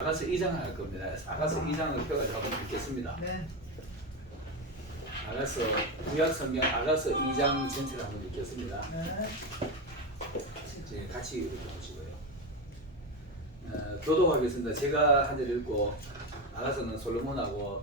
아가서 2장을 할 겁니다. 아가서 2장을 펴가지고 한번 읽겠습니다. 네. 아가서 구약 성경 아가서 2장 전체를 한번 읽겠습니다. 네. 이제 같이 읽어보시고요. 교독하겠습니다. 제가 한 절 읽고 아가서는 솔로몬하고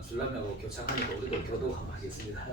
술람하고 교착하니까 우리도 교독 한번 하겠습니다.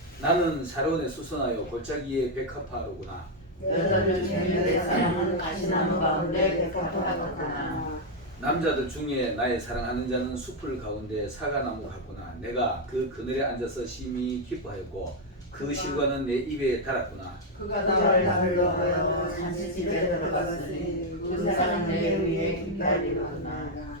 나는 샤론에 수선하여 골짜기에 백합화로구나. 여자들 중에 내 사랑은 가시나무 가운데 백합화같구나. 남자들 중에 나의 사랑하는 자는 숲을 가운데 사과나무 같구나. 내가 그 그늘에 앉아서 심히 기뻐하였고 그 실과는 내 입에 달았구나. 그가 나를 넣어요 잔치집에 들어갔으니 그 사랑은 내 위에 기다리로구나.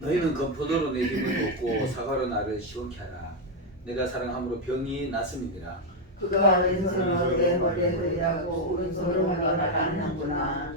너희는 건포도로 내 힘을 먹고 사과로 나를 시원케 하라. 내가 사랑함으로 병이 났음이니라. 그가 왼손으로 내 머리에 들이라고 오른손으로 나를 안는구나.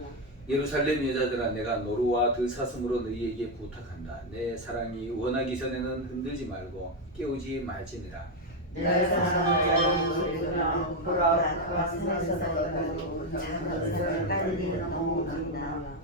예루살렘 여자들아, 내가 노루와 들사슴으로 너희에게 부탁한다. 내 사랑이 원하기 전에는 흔들지 말고 깨우지 말지니라. 내 사랑을 야는 소리가 보라 그가 스내서 나가고 작은 딸리는 어묵이나.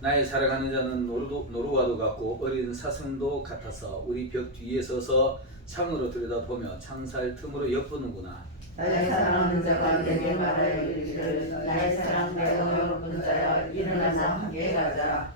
나의 사랑하는 자는 노루와도 같고 어린 사슴도 같아서 우리 벽 뒤에 서서 창으로 들여다보며 창살 틈으로 엿보는구나. 나의 사랑하는 자가 내게 말하여 이르기를 나의 사랑 내 어여쁜 자야 일어나서 함께 가자.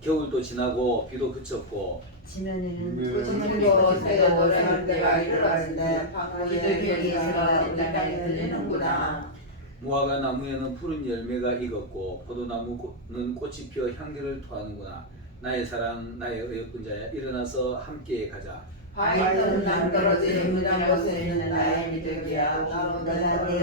겨울도 지나고 비도 그쳤고 지면에는 지면고 새가 노래할 때가 이르렀는데 기들기에서 우리 땅에 들리는구나. 무화과 나무에는 푸른 열매가 익었고 포도나무는 꽃이 피어 향기를 토하는구나. 나의 사랑 나의 어여쁜 자야 일어나서 함께 가자. 바위는 낭떠러지 무장 곳에 있는 나의 미덕이야. 내가 내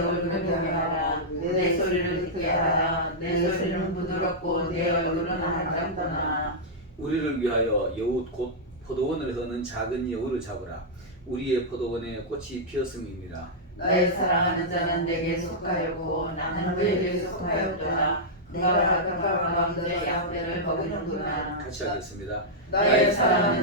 얼굴을 보게 하라. 내 소리를 듣게 하라. 내 소리는 부드럽고 내 얼굴은 아름답구나. 우리를 위하여 여우 곧 포도원을 허는 작은 여우를 잡으라. 우리의 포도원에 꽃이 피었음이니라. 나의 사랑하는 자는 내게 속하였고 나는 그에게 속하였도다. 내가 백합화 가운데 양떼를 먹이는구나. 같이 하겠습니다. 나의 사랑하는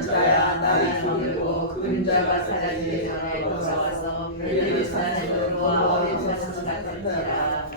자야 나를 이끌고 그림자가 사라지기 전에 돌아와서 별들이 사는 노루와 어린 사슴 같은지라.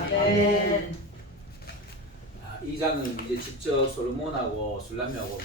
아멘. 이 장은 이제 직접 솔로몬하고 술람미하고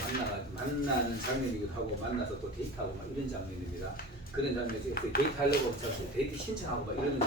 만나는 장면이기도 하고 만나서 또 데이트하고 막 이런 장면입니다. 그런 장면이 데이트하려고 데이트 신청하고 막 이런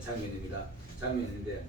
장면입니다. 장면인데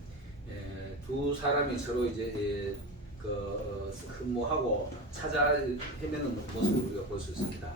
두 사람이 서로 이제 흠모하고 찾아 헤매는 모습을 우리가 볼 수 있습니다.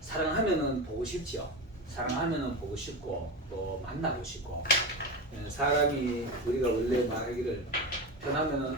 사랑하면은 보고 싶죠. 사랑하면은 보고 싶고 또 만나고 싶고. 사람이 우리가 원래 말하기를 편하면은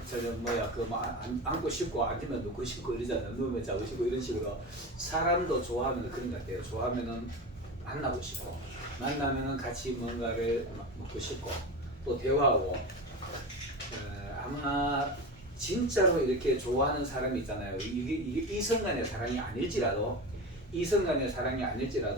안고 싶고 안 되면 눕고 싶고 이러잖아요. 누우면 자고 싶고 이런 식으로 사람도 좋아하면 그런 것 같아요. 좋아하면은 만나고 싶고 만나면은 같이 뭔가를 먹고 싶고 또 대화하고 아마 진짜로 이렇게 좋아하는 사람이 있잖아요. 이게 이성간의 사랑이 아닐지라도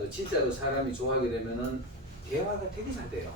진짜로 사람이 좋아하게 되면은 대화가 되게 잘 돼요.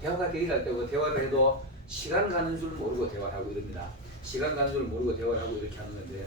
대화가 되게 잘 되고 대화를 해도 시간 가는 줄 모르고 대화를 하고 이럽니다. 시간 가는 줄 모르고 대화를 하고 이렇게 하는 건데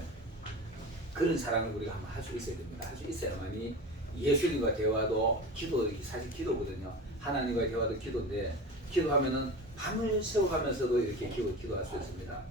그런 사랑을 우리가 한번 할 수 있어야 됩니다. 할 수 있어야만이 예수님과 대화도 기도 사실 기도거든요. 하나님과의 대화도 기도인데 기도하면은 밤을 새워가면서도 이렇게 기도할 수 있습니다.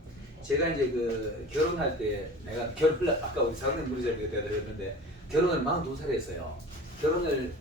제가 이제 결혼할 때 내가 결혼을 아까 우리 장로님 무리자리가 대답했는데 결혼을 42살에 했어요. 결혼을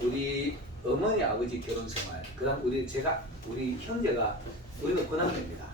우리 어머니 아버지 결혼 생활 그다음 우리 형제가 우리는 고남매입니다.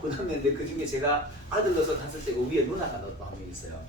고남매인데 그 중에 제가 아들로서 5째고 위에 누나가 또 한 명 있어요.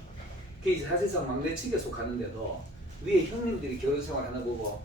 그게 사실상 막내측에 속하는데도 위에 형님들이 결혼 생활 하나 보고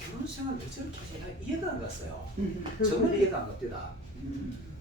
결혼 생활 왜 저렇게 하지? 이해가 안 갔어요. 정말 이해가 안 갑니다.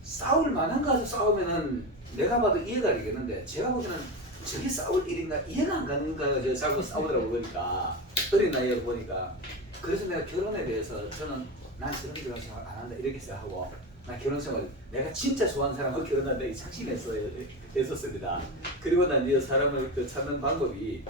싸울 만한 거 가지고 싸우면은 내가 봐도 이해가 되겠는데 제가 보기에는 저게 싸울 일인가 이해가 안 가는 거예요. 자꾸 싸우더라고 보니까 어린 나이에 보니까 그래서 내가 결혼에 대해서 저는 난 저런 결혼 생활 안 한다 이렇게 생각하고 난 결혼 생활 내가 진짜 좋아하는 사람하고 결혼한다 착신했었습니다. 그리고 난 이제 사람을 찾는 방법이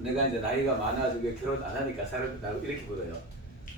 내가 이제 나이가 많아지고 결혼 안 하니까 사람들 나를 이렇게 물어요.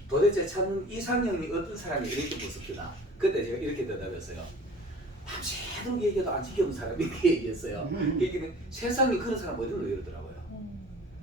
도대체 찾는 이상형이 어떤 사람이 이렇게 무섭구나. 그때 제가 이렇게 대답했어요. 밤새도록 얘기해도 안 지겨운 사람이 이렇게 얘기했어요. 그러니까 세상에 그런 사람 어디 있노 이러더라고요.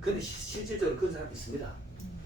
근데 실질적으로 그런 사람 있습니다.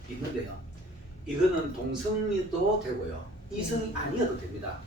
있는데요. 이거는 동성이도 되고요. 이성이 아니어도 됩니다.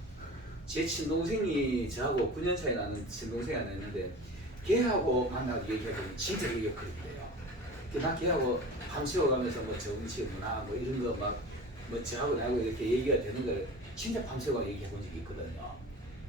제 친동생이 저하고 9년 차이 나는 친동생이 하나 있는데 걔하고 만나고 얘기하더니 진짜 얘기거든요. 나 걔하고 밤새워가면서 뭐 정치, 문화 뭐 이런 거 막 뭐 저하고 나하고 이렇게 얘기가 되는 걸 진짜 밤새워 얘기해 본 적이 있거든요.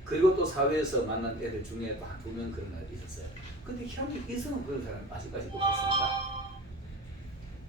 그리고 또 사회에서 만난 애들 중에 또 한 2명 그런 애들이 있었어요. 근데 현재 이성은 그런 사람 아직까지도 없었습니다.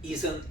이성,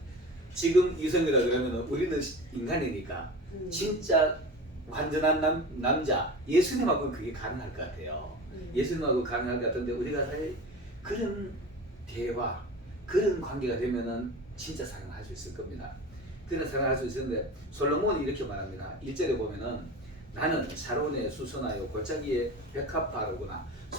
지금 이성이라 그러면 우리는 인간이니까 진짜 완전한 남자 예수님하고는 그게 가능할 것 같아요. 예수님하고 가능할 것 같은데 우리가 사실 그런 대화 그런 관계가 되면은 진짜 사랑할 수 있을 겁니다. 그런 사랑할 수 있는데 솔로몬이 이렇게 말합니다. 1절에 보면은 나는 샤론의 수선하여 골짜기의 백합화로구나.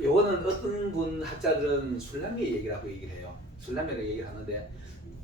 요거는 어떤 분 학자들은 술람미의 얘기라고 얘기를 해요. 술람미라고 얘기를 하는데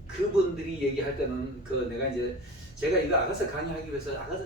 그분들이 얘기할 때는 그 내가 이제 제가 이거 아가서 강의하기 위해서 아가서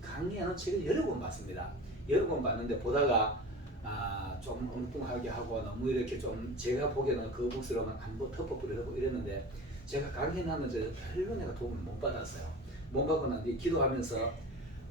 강의하는 책을 여러 번 봤습니다. 여러 번 봤는데 보다가 좀 엉뚱하게 하고 너무 이렇게 좀 제가 보기에는 거북스러운 한번 덮어버리고 이랬는데 제가 강의하면서 별로 내가 도움을 못 받았어요. 못 받고 난 뒤에 기도하면서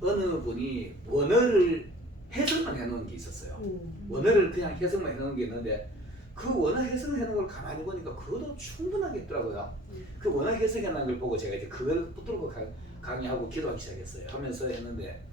어느 분이 원어를 해석만 해놓은 게 있었어요. 원어를 그냥 해석만 해놓은 게 있는데 그 원어 해석을 해놓은 걸 가만히 보니까 그것도 충분하겠더라고요. 그 원어 해석해놓은 걸 보고 제가 이제 그걸 붙들고 강의하고 기도하기 시작했어요. 하면서 했는데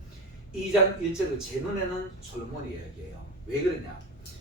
2장 1절을 제 눈에는 솔로몬이 이야기예요. 왜 그러냐?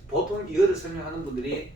보통 이거를 설명하는 분들이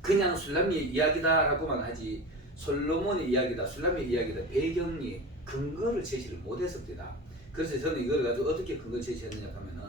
그냥 술람미의 이야기다라고만 하지 솔로몬의 이야기다, 술람미의 이야기다 배경이 근거를 제시를 못했습니다. 그래서 저는 이걸 가지고 어떻게 근거 제시했느냐 하면은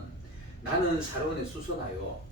나는 샤론에 수선하여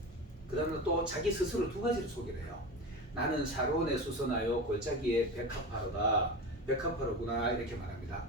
그 다음에 또 자기 스스로 2가지를 소개를 해요. 나는 샤론에 수선하여 골짜기에 백합화로다. 백합화로구나 이렇게 말합니다.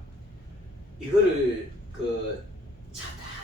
이거를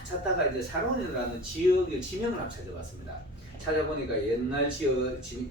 찾다가 이제 샤론이라는 지역의 지명을 한번 찾아봤습니다. 찾아보니까 옛날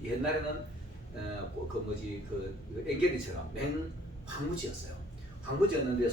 옛날에는 엔게디처럼 맨 황무지였어요. 황무지였는데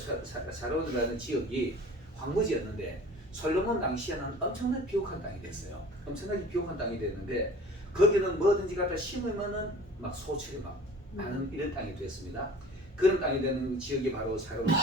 샤론이라는 지역이 황무지였는데 솔로몬 당시에는 엄청나게 비옥한 땅이 됐어요. 엄청나게 비옥한 땅이 됐는데 거기는 뭐든지 갖다 심으면은 막 소출이 막 나는 이런 땅이 됐습니다. 그런 땅이 되는 지역이 바로 샤론인데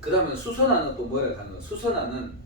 그 다음에 수선화는 또 뭐라 하는 수선화를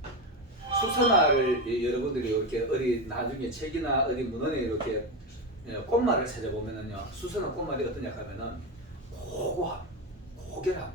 여러분들이 이렇게 나중에 책이나 어디 문헌에 이렇게 꽃말을 찾아보면은요 수선화 꽃말이 어떠냐 하면은 고고함, 고결함,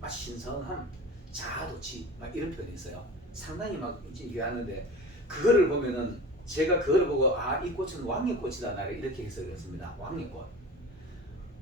막 신성함, 자아도취 막 이런 표현이 있어요. 상당히 막 얘기하는데 그거를 보면은 제가 그걸 보고 이 꽃은 왕의 꽃이다 나를 이렇게 해석을 했습니다. 왕의 꽃.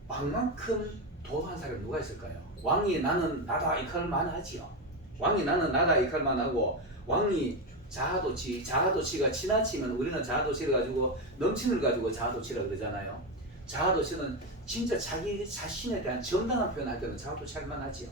왕만큼 도도한 사람이 누가 있을까요? 왕이 나는 나다 이칼만 하지요. 왕이 나는 나다 이칼만 하고 왕이 자아도취가 지나치면 우리는 자아도취를 가지고 넘치는 가지고 자아도취라고 그러잖아요. 자아도취는 진짜 자기 자신에 대한 정당한 표현할 때는 자아도취 할 만하지요.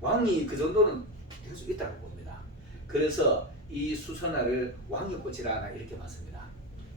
왕이 그 정도는 될 수 있다고 봅니다. 그래서 이 수선화를 왕의 꽃이라 하나 이렇게 봤습니다.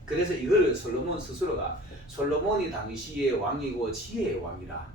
그래서 이거를 솔로몬 스스로가 솔로몬이 당시의 왕이고 지혜의 왕이라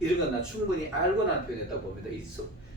이런 건 나 충분히 알고 난 표현했다고 봅니다.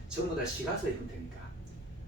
전부 다 시가서의 형태니까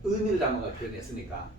의미를 담아가 표현했으니까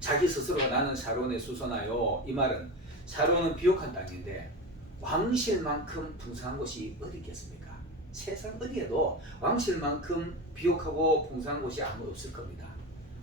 자기 스스로가 나는 샤론에 수선하여 이 말은 샤론은 비옥한 땅인데 왕실만큼 풍성한 곳이 어디 있겠습니까? 세상 어디에도 왕실만큼 비옥하고 풍성한 곳이 아무 없을 겁니다.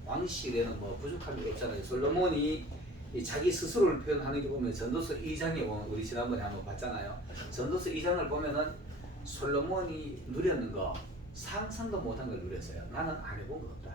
왕실에는 뭐 부족한 게 없잖아요. 솔로몬이 자기 스스로를 표현하는 게 보면 전도서 2장에 보면 우리 지난번에 한번 봤잖아요. 전도서 2장을 보면은 솔로몬이 누렸는 거 상상도 못한 걸 누렸어요. 나는 안 해본 거 없다.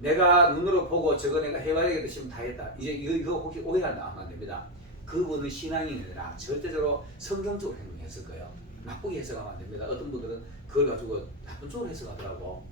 내가 눈으로 보고 저거 내가 해봐야겠다 싶으면 다 했다. 이제 이거 혹시 오해하면 안 됩니다. 그분은 신앙이 아니라 절대적으로 성경적으로 행동했을 거예요. 나쁘게 해석하면 안 됩니다. 어떤 분들은 그걸 가지고 나쁜 쪽으로 해석하더라고.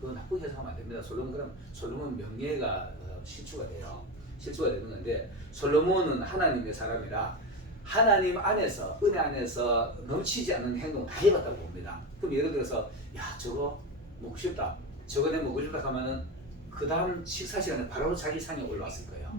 그거 나쁘게 해석하면 안 됩니다. 솔로몬 명예가 실추가 돼요. 실수가 되는 건데 솔로몬은 하나님의 사람이라 하나님 안에서 은혜 안에서 넘치지 않는 행동 다 해봤다고 봅니다. 그럼 예를 들어서 저거 먹고 싶다 저거 내 먹고 싶다 하면은 그 다음 식사 시간에 바로 자기 상에 올라왔을 거예요.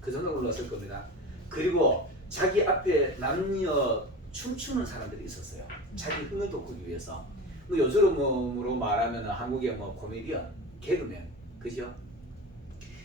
그 정도 올라왔을 겁니다. 그리고 자기 앞에 남녀 춤추는 사람들이 있었어요. 자기 흥을 돋구기 위해서. 요즘으로 말하면 한국의 코미디언, 개그맨, 그죠?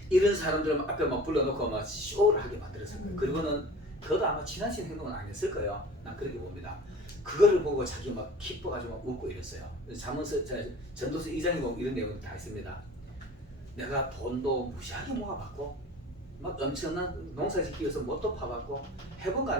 이런 사람들 앞에 막 불러놓고 막 쇼를 하게 만들었을 거예요. 그리고는 그것도 아마 지나친 행동은 아니었을 거예요. 난 그렇게 봅니다. 그거를 보고 자기 막 기뻐가지고 막 웃고 이랬어요. 자문서 전도서 2장에 보면 이런 내용이 다 있습니다. 내가 돈도 무시하게 모아봤고 막 엄청난 농사짓기 위해서 뭣도 파봤고 해본 거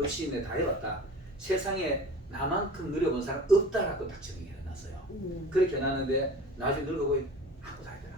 없이 내가 다 해봤다. 세상에 나만큼 누려본 사람 없다라고 딱 정의해놨어요. 그렇게 해놨는데 나중에 늙어보니 아무것도 아니더라.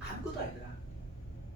아무것도 아니더라.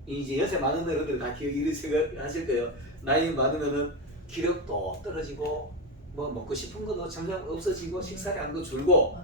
이제 연세 많은 어른들 다 이런 생각하실 거예요. 나이 많으면은 기력도 떨어지고 뭐 먹고 싶은 것도 점점 없어지고 식사량도 줄고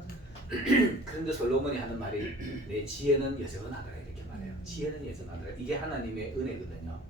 그런데 솔로몬이 하는 말이 내 지혜는 여전하더라 이렇게 말해요. 지혜는 여전하더라. 이게 하나님의 은혜거든요.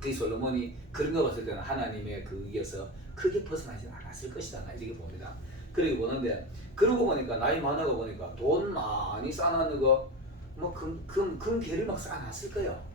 그 솔로몬이 그런 거 봤을 때는 하나님의 그 위에서 크게 벗어나지 않았을 것이다 이렇게 봅니다. 그리고 보는데 그러고 보니까 나이 많아가 보니까 돈 많이 쌓아놓는 거 뭐 금괴를 막 쌓아놨을 거예요.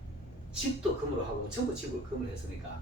집도 금으로 하고 전부 집을 금으로 했으니까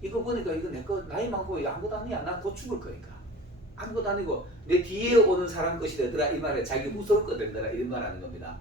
이거 보니까 이거 내 거 나이 많고 아무것도 아니야. 나 곧 죽을 거니까 아무것도 아니고 내 뒤에 오는 사람 것이 되더라 이 말에 자기 무서울 거 된다라 이런 말하는 겁니다.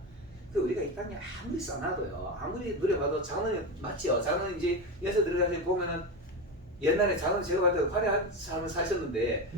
그 우리가 이 땅에 아무리 쌓아놔도요 아무리 누려봐도 장은 맞지요. 장은 이제 여기서 들어가서 보면은 옛날에 장은 제가 봤을 때 화려한 장을 사셨는데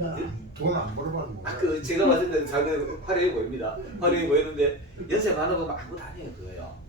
돈 안 벌어봐도 그 제가 봤을 때는 장은 화려해 보입니다. 화려해 보이는데 연세 많아 보면 아무것도 아니에요 그거예요.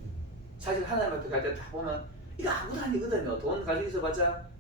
사실 하나님한테 갈 때 다 보면 이거 아무것도 아니거든요. 돈 가지고 있어봤자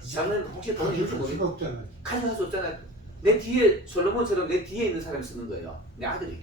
장은 혹시 돈이 있을지 모르겠어요. 가져갈 수 없잖아요. 내 뒤에 솔로몬처럼 내 뒤에 있는 사람이 쓰는 거예요. 내 아들이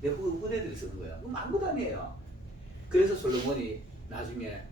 내 후대들이 쓰는 거예요. 그럼 아무것도 아니에요. 그래서 솔로몬이 나중에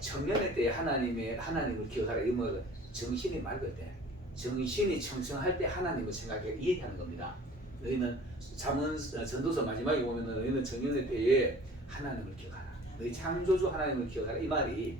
청년의 때에 하나님을 기억하라 이러면 정신이 맑을 때 정신이 청청할 때 하나님을 생각해 이 얘기하는 겁니다. 너희는 전도서 마지막에 보면은 너희는 청년의 때에 하나님을 기억하라. 너희 창조주 하나님을 기억하라 이 말이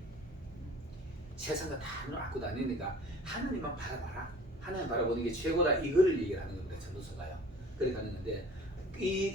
세상과 다 놔고 다니니까 하나님만 바라봐라. 하나님 바라보는 게 최고다 이거를 얘기를 하는 겁니다. 전도서가요. 그렇게 하는 건데 이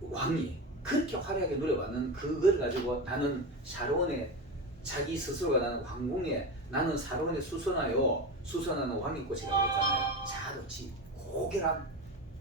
왕이 그렇게 화려하게 누려받는 그걸 가지고 나는 사로원에 자기 스스로가 나는 왕궁에 나는 사로원에 수선하는 왕의 꽃이라고 했잖아요. 자도치 고결한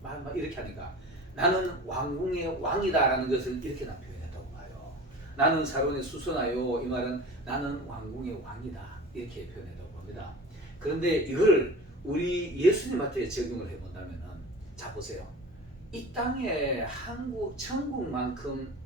말 이렇게 하니까 나는 왕궁의 왕이다라는 것을 이렇게 난 표현했다고 봐요. 나는 사로원에 수선하여 이 말은 나는 왕궁의 왕이다 이렇게 표현했다고 봅니다. 그런데 이거를 우리 예수님한테 적용을 해본다면은 자 보세요. 이 땅에 천국만큼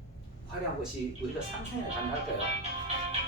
화려한 것이 우리가 상상이 가능할까요?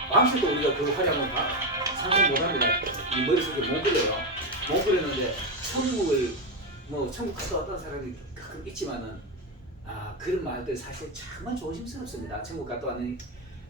왕실도 우리가 그 화려한 걸 상상 못합니다. 이 머릿속에 몽골이었는데 천국 갔다 왔던 사람이 가끔 있지만은 그런 말들 사실 정말 조심스럽습니다. 천국 갔다 왔느니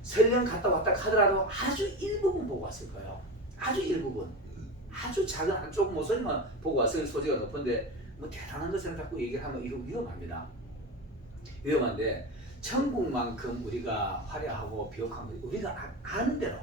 설령 갔다 왔다 하더라도 아주 일부분 보고 왔을 거예요. 아주 일부분, 아주 작은 한쪽 모서리만 보고 왔을 소지가 높은데 뭐 대단한 것을 자꾸 얘기를 하면 이거 위험합니다. 위험한데 천국만큼 우리가 화려하고 비옥한 것 우리가 아는 대로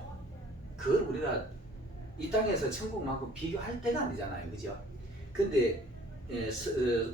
그걸 우리가 이 땅에서 천국만큼 비교할 때가 아니잖아요, 그죠? 근데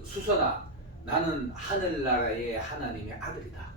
수선아 나는 하늘나라의 하나님의 아들이다.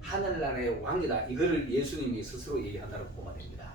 하늘나라의 왕이다. 이거를 예수님이 스스로 얘기한다고 보면 됩니다.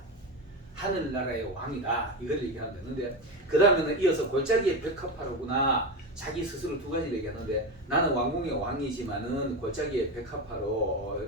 하늘나라의 왕이다. 이걸 얘기하면 되는데 그 다음에는 이어서 골짜기의 백합화로구나. 자기 스스로 두 가지를 얘기하는데 나는 왕궁의 왕이지만은 골짜기의 백합화로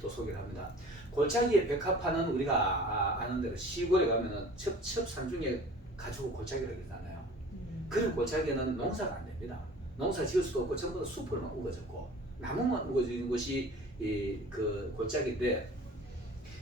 또 소개를 합니다. 골짜기의 백합화는 우리가 아는 대로 시골에 가면은 첩산중에 가지고 골짜기라고 하잖아요. 그런 골짜기는 농사가 안 됩니다. 농사 지을 수도 없고 전부 다 숲으로만 우거졌고 나무만 우거지는 것이 그 골짜기인데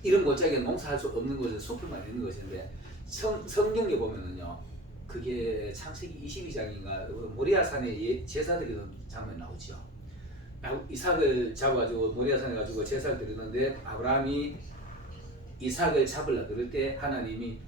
이런 골짜기는 농사할 수 없는 곳에 숲을만 있는 것인데 성경에 보면은요. 그게 창세기 22장인가 모리아산에 제사 드리는 장면이 나오죠. 이삭을 잡아가지고 모리아산에 가지고 제사를 드리는데 아브라함이 이삭을 잡으려 그럴 때 하나님이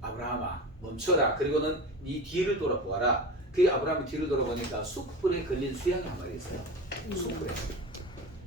아브라함아 멈춰라. 그리고는 네 뒤를 돌아보아라. 그 아브라함이 뒤를 돌아보니까 숯불에 걸린 수양이 한 마리 있어요. 숯불에.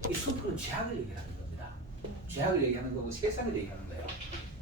이 숯불은 죄악을 얘기하는 겁니다. 죄악을 얘기하는 거고 세상을 얘기하는 거예요.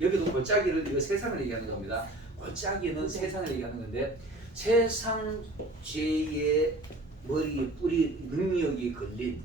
여기도 골짜기를 이거 세상을 얘기하는 겁니다. 골짜기는 세상을 얘기하는 건데 세상 죄의 머리에 뿌리 능력이 걸린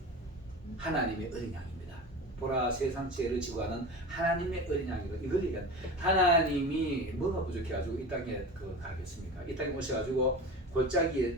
하나님의 어린 양입니다. 보라 세상 죄를 지고 가는 하나님의 어린 양이고 이걸 얘기하는 하나님이 뭐가 부족해가지고 이 땅에 가겠습니까? 이 땅에 오셔가지고 골짜기에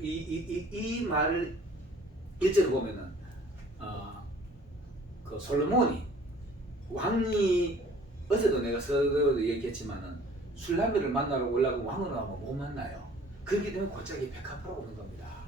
이 말을 일절을 보면은 그 솔로몬이 왕이 어제도 내가 서두에도 얘기했지만은 술람미를 만나러 올라가면 왕으로 나오면 못 만나요. 그렇기 때문에 골짜기 백합화로 오는 겁니다.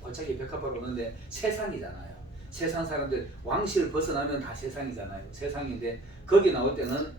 골짜기 백합화로 오는데 세상이잖아요. 세상 사람들 왕실을 벗어나면 다 세상이잖아요. 세상인데 거기 나올 때는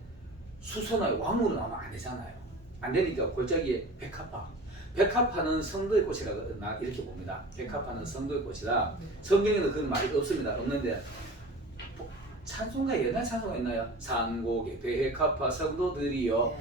수선화의 왕으로 나오면 안 되잖아요. 안 되니까 골짜기에 백합화. 백합화는 성도의 꽃이라 나 이렇게 봅니다. 백합화는 성도의 꽃이다. 성경에는 그런 말이 없습니다. 없는데 찬송가에 옛날 찬송가 있나요? 산곡의 백합화 성도들이요.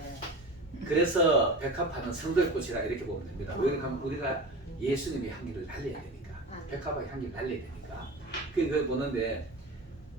그래서 백합화는 성도의 꽃이라 이렇게 보면 됩니다. 왜냐하면 우리가 예수님의 향기를 날려야 되니까. 백합화의 향기를 날려야 되니까. 그걸 보는데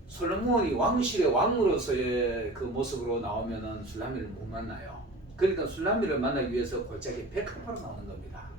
솔로몬이 왕실의 왕으로서의 그 모습으로 나오면은 술람미를 못 만나요. 그러니까 술람미를 만나기 위해서 골짜기 백합화로 나오는 겁니다.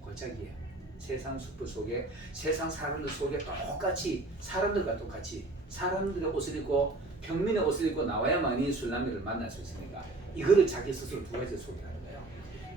골짜기에 세상 숲 속에 세상 사람들 속에 똑같이 사람들과 똑같이 사람들의 옷을 입고 평민의 옷을 입고 나와야만이 술람미를 만날 수 있으니까 이거를 자기 스스로 두 가지 소개하는 거예요.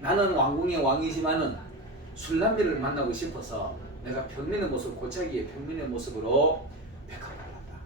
나는 왕궁의 왕이지만은 술람미를 만나고 싶어서 내가 평민의 모습 골짜기의 평민의 모습으로 백합화를 한다.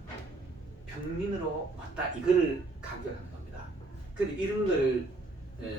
평민으로 왔다. 이거를 강조하는 겁니다. 근데 이런 거를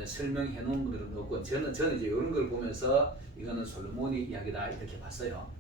설명해 놓은 분들은 없고 저는 이제 이런 걸 보면서 이거는 솔로몬의 이야기다 이렇게 봤어요.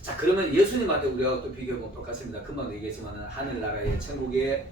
자 그러면 예수님한테 우리가 또 비교해보면 똑같습니다. 금방 얘기했지만 하늘나라의 천국의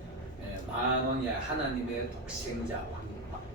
만왕의 하나님의 독생자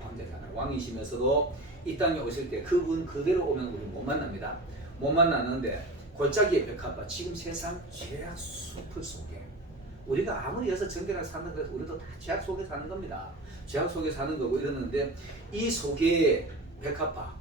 왕자잖아요. 왕이시면서도 이 땅에 오실 때 그분 그대로 오면 우리 못 만납니다. 못 만나는데 골짜기의 백합화 지금 세상 죄악 숲을 속에 우리가 아무리 여기서 정결하게 사는 그래서 우리도 다 죄악 속에 사는 겁니다. 죄악 속에 사는 거고 이러는데 이 속에 백합화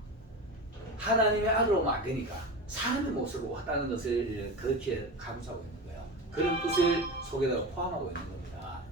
하나님의 아들로 오면 안 되니까 사람의 모습으로 왔다는 것을 그렇게 감수하고 있는 거예요. 그런 뜻을 속에다가 포함하고 있는 겁니다.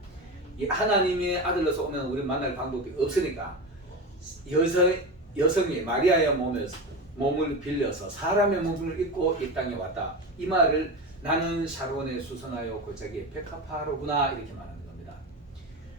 이 하나님의 아들로서 오면 우리 만날 방법이 없으니까 여성이 마리아의 몸을 빌려서 사람의 몸을 입고 이 땅에 왔다. 이 말을 나는 샤론에 수선하여 골짜기에 백합화로구나 이렇게 말하는 겁니다.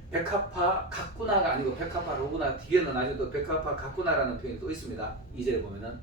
백합화 같구나가 아니고 백합화로구나. 뒤에는 나중에 백합화 같구나라는 표현이 또 있습니다. 2절에 보면은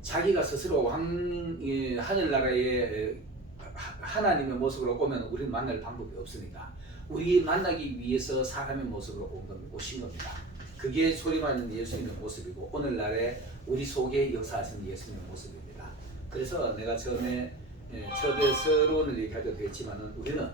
자기가 스스로 하늘나라의 하나님의 모습으로 오면 우리는 만날 방법이 없으니까 우리 만나기 위해서 사람의 모습으로 오신 겁니다. 그게 소리만 예수님의 모습이고 오늘날에 우리 속에 역사하신 예수님의 모습입니다. 그래서 내가 처음에 첫에 서론을 얘기할 때도 했지만은 우리는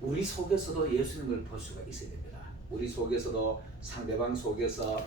우리 속에서도 예수님을 볼 수가 있어야 됩니다. 우리 속에서도 상대방 속에서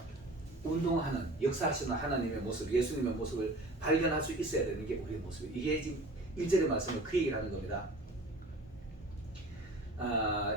운동하는 역사하시는 하나님의 모습, 예수님의 모습을 발견할 수 있어야 되는 게 우리의 모습이에요. 이게 지금 1절의 말씀은 그 얘기를 하는 겁니다.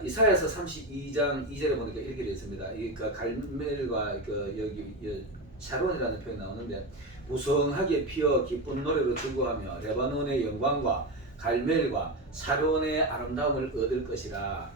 이사야서 32장 2절에 보니까 이렇게 되어 있습니다. 그 갈멜과 여기 샤론이라는 표현이 나오는데 무성하게 피어 기쁜 노래로 즐거워하며 레바논의 영광과 갈멜과 샤론의 아름다움을 얻을 것이라.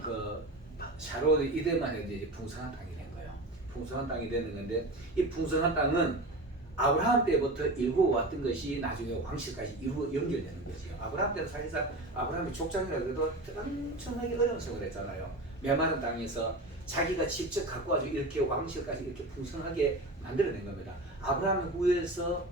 그 샤론의 이때만 해도 이제 풍성한 땅이 된 거예요. 풍성한 땅이 되는 건데 이 풍성한 땅은 아브라함 때부터 일구 왔던 것이 나중에 왕실까지 연결되는 거지요. 아브라함 때는 사실상 아브라함이 족장이라 그래도 엄청나게 어려운 생활을 했잖아요. 메마른 땅에서 자기가 직접 갖고 와서 이렇게 왕실까지 이렇게 풍성하게 만들어낸 겁니다. 아브라함 후에서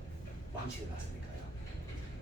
왕실이 났으니까요.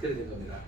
그래 된 겁니다.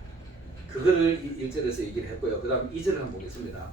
그거를 1절에서 얘기를 했고요. 그 다음 2절을 한번 보겠습니다.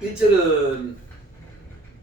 1절은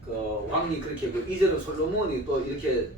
그 왕이 그렇게 했고 2절은 솔로몬이 또 이렇게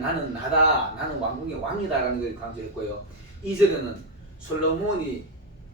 나는 나다, 나는 왕궁의 왕이다라는 걸 강조했고요. 2절에는 솔로몬이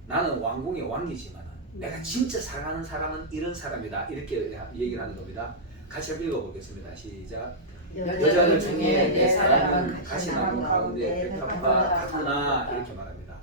나는 왕궁의 왕이지만 내가 진짜 사랑하는 사람은 이런 사람이다 이렇게 얘기를 하는 겁니다. 같이 한번 읽어보겠습니다. 시작. 여자들 중에 내 사랑은 가시나무 가운데 백합화 같구나 이렇게 말합니다.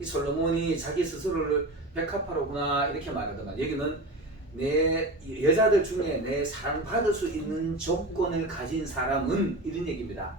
이 솔로몬이 자기 스스로를 백합화로구나 이렇게 말하더만 여기는 내 여자들 중에 내 사랑받을 수 있는 조건을 가진 사람은 이런 얘기입니다.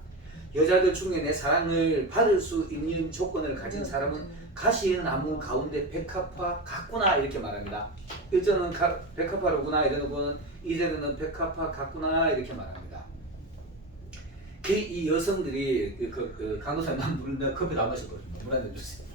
여자들 중에 내 사랑을 받을 수 있는 조건을 가진 사람은 가시나무 가운데 백합화 같구나 이렇게 말합니다. 1절은 백합화로구나 이러는 2절에는 백합화 같구나 이렇게 말합니다. 이 여성들이 간호사님 물 커피 다 마셨거든요. 물 한잔 주세요.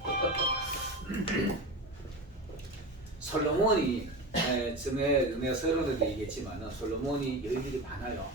솔로몬이 전에 내가 서론에도 얘기했지만 솔로몬이 여인들이 많아요.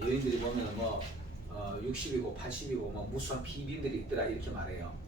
여인들이 보면 60이고 80이고 무수한 비빈들이 있더라 이렇게 말해요.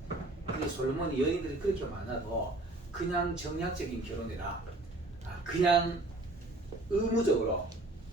근데 솔로몬이 여인들이 그렇게 많아도 그냥 정략적인 결혼이라 그냥 의무적으로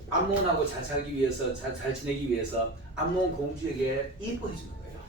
암몬하고 잘 살기 위해서 잘 지내기 위해서 암몬 공주에게 이뻐해 주는 거예요.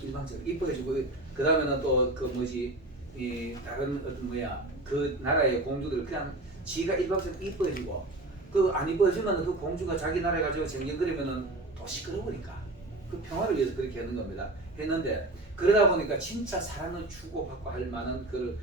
일방적으로 이뻐해 주고 그 다음에는 또 그 뭐지 이 다른 어떤 뭐야 그 나라의 공주들 그냥 지가 일방적으로 이뻐해 주고 그 안 이뻐해 주면 그 공주가 자기 나라에 가지고 쟁쟁거리면은 또 시끄러우니까 그 평화를 위해서 그렇게 하는 겁니다. 했는데 그러다 보니까 진짜 사랑을 주고받고 할 만한 그걸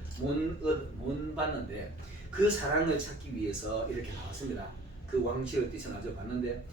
못 봤는데 그 사랑을 찾기 위해서 이렇게 나왔습니다. 그 왕실을 뛰쳐나져 봤는데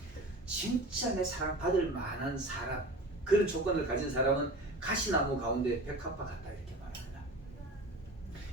진짜 내 사랑 받을 만한 사람 그런 조건을 가진 사람은 가시나무 가운데 백합화 같다 이렇게 말합니다.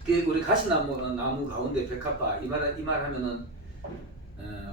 그 우리 가시나무 가운데 백합화 이 말 하면은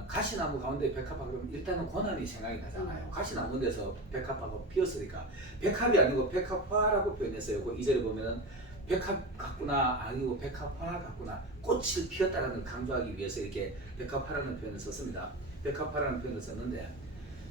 가시나무 가운데 백합화 그러면 일단은 고난이 생각이 나잖아요. 가시나무 데서 백합화가 피었으니까 백합이 아니고 백합화라고 표현했어요. 그 2절에 보면은 백합 같구나 아니고 백합화 같구나 꽃을 피웠다는 걸 강조하기 위해서 이렇게 백합화라는 표현을 썼습니다. 백합화라는 표현을 썼는데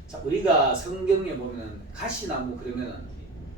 자 우리가 성경에 보면은 가시나무 그러면은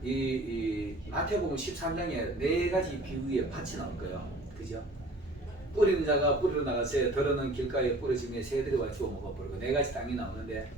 이 마태복음 13장에 4가지 비유의 밭이 나올 거예요. 그죠? 뿌리는 자가 뿌리로 나가서 더러는 길가에 뿌려지며 새들이 와 주워 먹어버리고 4가지 땅이 나오는데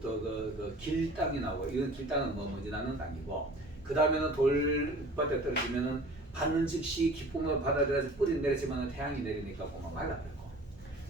또 그 길 땅이 나오고 이건 길 땅은 뭐지 나는 땅이고 그 다음에는 돌밭에 떨어지면은 받는 즉시 기쁨을 받아들여서 뿌리 내리지만 태양이 내리니까 고만 말라버리고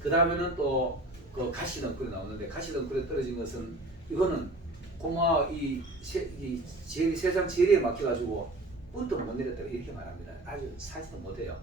그 다음에는 또 그 가시덩굴이 나오는데 가시덩굴에 떨어진 것은 이거는 고마 이 세상 재리에 맡겨가지고 뿌리도 못 내렸다고 이렇게 말합니다. 아주 사지도 못해요.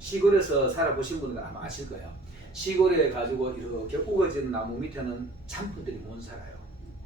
시골에서 살아보신 분은 아마 아실 거예요. 시골에 가지고 이렇게 우거진 나무 밑에는 참새들이 못 살아요.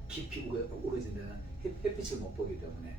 깊이 우거진 데는 햇빛을 못 보기 때문에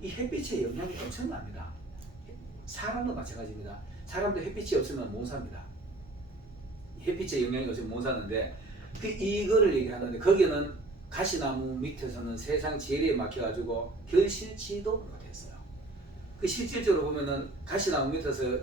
이 햇빛의 영향이 엄청납니다. 사람도 마찬가지입니다. 사람도 햇빛이 없으면 못 삽니다. 햇빛의 영향이 없으면 못 사는데 이거를 얘기하는데 거기는 가시나무 밑에서는 세상 재리에 맡겨가지고 결실치도 못했어요. 그 실질적으로 보면은 가시나무 밑에서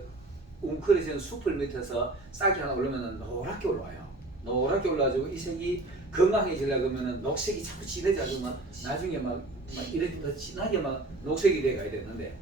웅크려진 숲을 밑에서 싹이 하나 올라오면은 노랗게 올라와요. 노랗게 올라가지고 이 색이 건강해지려고 하면은 녹색이 자꾸 진해져가지고 막 나중에 막 이렇게 더 진하게 막 녹색이 돼가야 되는데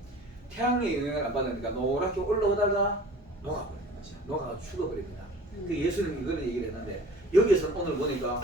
태양의 영향을 안 받으니까 노랗게 올라오다가 녹아버리는 거죠. 녹아서 죽어버립니다. 그 예수님이 이거를 얘기를 했는데 여기에서는 오늘 보니까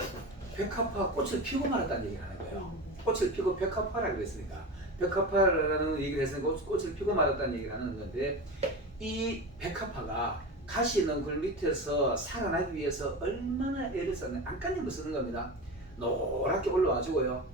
백합화 꽃을 피고 말았다는 얘기를 하는 거예요. 꽃을 피고 백합화라고 그랬으니까 백합화라는 얘기를 했으니까 꽃을 피고 말았다는 얘기를 하는 건데 이 백합화가 가시덩굴 밑에서 살아나기 위해서 얼마나 애를 썼냐 안간힘을 쓰는 겁니다. 노랗게 올라와주고요.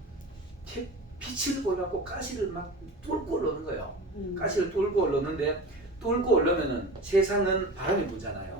빛을 보려고 가시를 막 뚫고 올라오는 거예요. 가시를 뚫고 올라오는데 뚫고 올라오면은 세상은 바람이 불잖아요.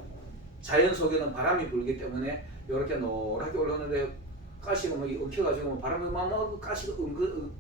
자연 속에는 바람이 불기 때문에 이렇게 노랗게 올라오는데 가시가 막 엉켜가지고 바람이 막 가시가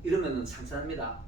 이러면은 상처납니다.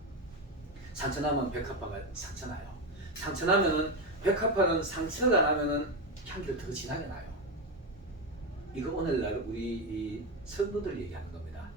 상처나면 백합화가 상처나요. 상처나면은 백합화는 상처가 나면은 향기를 더 진하게 나요. 이거 오늘날 우리 이 성도들 얘기하는 겁니다.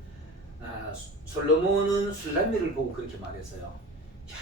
솔로몬은 술람미를 보고 그렇게 말했어요. 야,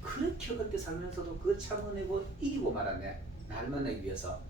그렇게 그때 살면서도 그 참아내고 이기고 말았네. 날 만나기 위해서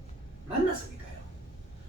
만났으니까요.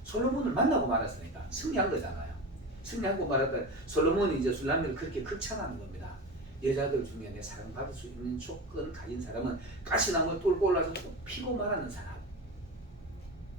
솔로몬을 만나고 말았으니까 승리한 거잖아요. 승리하고 말았다. 솔로몬이 이제 술람미를 그렇게 극찬하는 겁니다. 여자들 중에 내 사랑받을 수 있는 조건 가진 사람은 가시나무를 뚫고 올라서 피고 말하는 사람.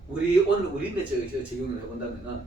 오늘 우리인데 적용을 해본다면은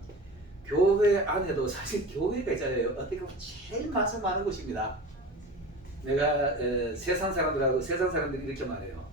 교회 안에도 사실 교회가 있잖아요. 어떻게 보면 제일 맛을 많은 곳입니다. 내가 세상 사람들이 이렇게 말해요.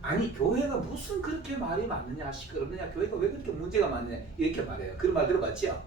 아니 교회가 무슨 그렇게 말이 많느냐 시끄럽느냐 교회가 왜 그렇게 문제가 많냐 이렇게 말해요. 그런 말 들어봤죠?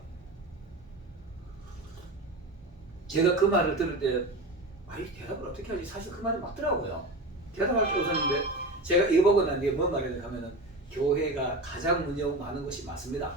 제가 그 말을 들을 때 아이 대답을 어떻게 하지? 사실 그 말이 맞더라고요. 대답할 게 없었는데 제가 이거 보고 난 뒤에 뭔 말이냐 하면은 교회가 가장 문제가 많은 곳이 맞습니다.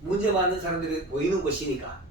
문제 많은 사람들이 모이는 곳이니까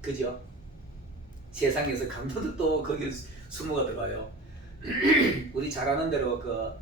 그죠? 세상에서 강도들도 거기에 숨어가 들어가요. 우리 잘 아는 대로 그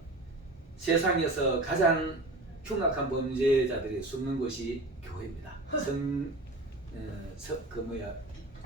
세상에서 가장 흉악한 범죄자들이 숨는 곳이 교회입니다.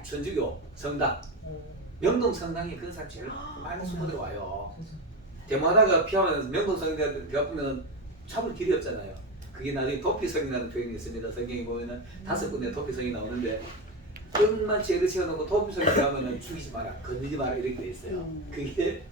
천주교 성당 명동 성당에 그런 사람 제일 많이 숨어 들어와요. 대마다가 피하면 명동 성당에 들어가면 잡을 길이 없잖아요. 그게 나중에 도피성이라는 표현이 있습니다. 성경에 보면은 5군데 도피성이 나오는데 끝만 죄를 채워놓고 도피성에 가면은 죽이지 마라, 건드리지 마라 이렇게 돼 있어요. 그게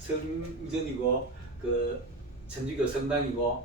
성전이고 그 천주교 성당이고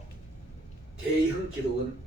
대형 기도원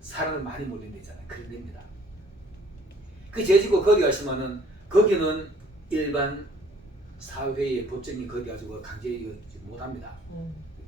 사람을 많이 몰린 데 있잖아요. 그런 데입니다. 그 제지고 거기 가시면은 거기는 일반 사회의 법정이 거기 가지고 강제 못합니다.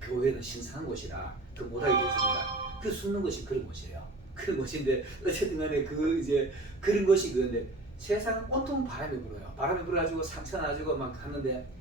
교회는 신성한 곳이라 그 못하게 되었습니다. 그 숨는 것이 그런 곳이에요. 그런 곳인데 어쨌든 간에 그 이제 그런 것이 그런데 세상은 온통 바람이 불어요. 바람이 불어가지고 상처 나가지고 막 하는데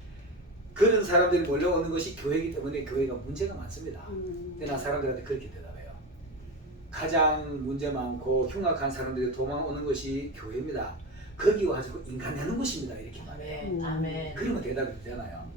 그런 사람들이 몰려오는 것이 교회이기 때문에 교회가 문제가 많습니다. 그러나 사람들한테 그렇게 대답해요. 가장 문제 많고 흉악한 사람들이 도망오는 것이 교회입니다. 거기 와가지고 인간 내는 곳입니다. 이렇게 말해요. 아멘. 그러면 대답이 되잖아요.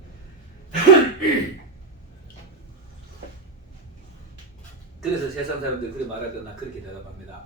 그래서 세상 사람들이 그렇게 말할 때 나 그렇게 대답합니다.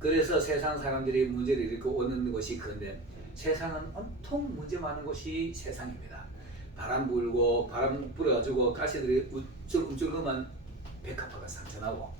그래서 세상 사람들이 문제를 일으켜 오는 것이 그런데 세상은 온통 문제 많은 곳이 세상입니다. 바람 불고 바람 불어가지고 가시들이 움찔움찔하면 백합화가 상처나고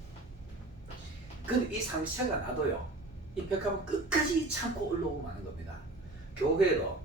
근데 이 상처가 나도요 이 백합은 끝까지 참고 올라오고 마는 겁니다. 교회도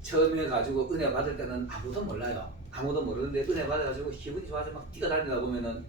처음에 가지고 은혜 받을 때는 아무도 몰라요. 아무도 모르는데 은혜 받아가지고 기분이 좋아서 막 뛰어다니다 보면은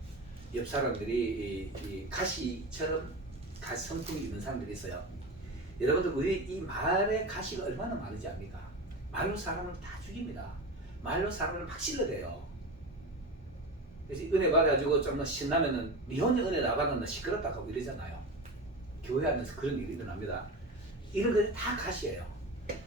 옆 사람들이 이 가시처럼 가성품이 있는 사람들이 있어요. 여러분들 우리 이 말에 가시가 얼마나 많은지 압니까? 말로 사람을 다 죽입니다. 말로 사람을 막 찔러대요. 그래서 은혜 받아가지고 좀 신나면은 니 혼자 은혜 나 받았나 시끄럽다 하고 이러잖아요. 교회 안에서 그런 일이 일어납니다. 이런 것이 다 가시예요.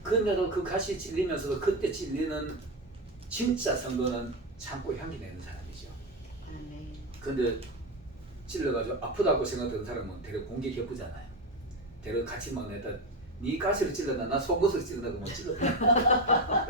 그런데도 그 가시에 찔리면서도 그때 찔리는 진짜 성도는 참고 향기 내는 사람이죠. 근데 찔러가지고 아프다고 생각되는 사람은 대략 공기 격부잖아요. 대략 같이 막 내다 네 가시를 찔렀나 나 속옷을 찔렀나 뭐 찔렀다.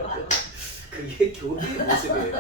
그게 교회의 모습이에요.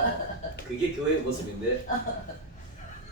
그게 교회의 모습인데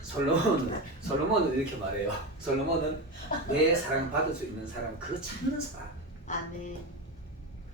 솔로몬은 이렇게 말해요. 솔로몬은 내 사랑 받을 수 있는 사람, 그거 참는 사람. 아멘.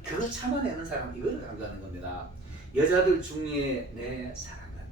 그거 참아내는 사람, 이걸 강조하는 겁니다. 여자들 중에 내 사랑은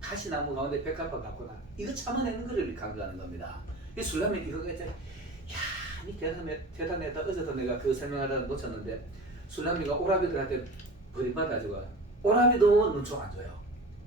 가시나무 가운데 백합화 같구나. 이거 참아내는 거를 강조하는 겁니다. 이 술람이 이거가 있잖아. 야, 이 대단했다. 어제도 내가 그 설명하다가 놓쳤는데 술람이가 오라비들한테 버림받아가지고 오라비도 눈총 안 줘요.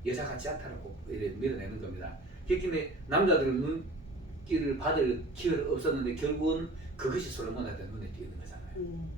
여자 같지 않다라고 이렇게 밀어내는 겁니다. 그렇기 남자들은 눈길을 받을 기회가 없었는데 결국은 그것이 솔로몬한테 눈에 띄는 거잖아요.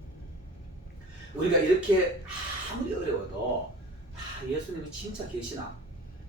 우리가 이렇게 아무리 어려워도 예수님이 진짜 계시나?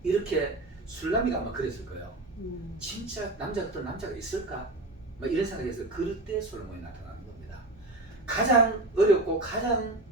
이렇게 술람이가 아마 그랬을 거예요. 진짜 남자 같은 남자가 있을까? 막 이런 생각이 해서 그럴 때 솔로몬이 나타나는 겁니다. 가장 어렵고 가장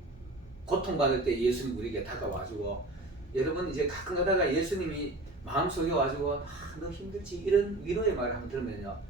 고통받을 때 예수님 우리에게 다가와주고 여러분 이제 가끔 가다가 예수님이 마음속에 와주고 너 힘들지 이런 위로의 말을 한번 들으면요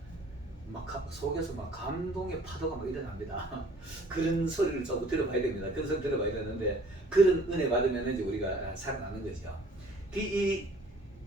막 속에서 막 감동의 파도가 막 일어납니다. 그런 소리를 조금 들어봐야 됩니다. 그런 소리 들어봐야 되는데 그런 은혜 받으면 이제 우리가 살아나는 거죠.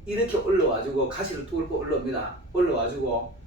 이렇게 올라와주고 가시를 뚫고 올라옵니다. 올라와주고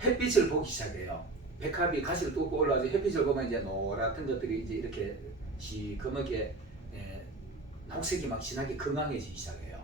햇빛을 보기 시작해요. 백합이 가시를 뚫고 올라와서 햇빛을 보면 이제 노랗던 것들이 이제 이렇게 시커멓게 녹색이 막 진하게 건강해지기 시작해요.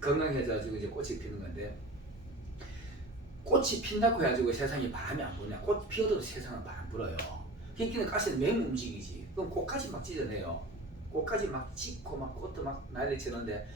건강해져가지고 이제 꽃이 피는 건데 꽃이 핀다고 해가지고 세상에 바람이 안 부냐? 꽃 피어도 세상은 바람 불어요. 그러니까 가시는 맹 움직이지. 그럼 꽃까지 막 찢어내요. 꽃까지 막 찢고 막 꽃도 막 난리 치는데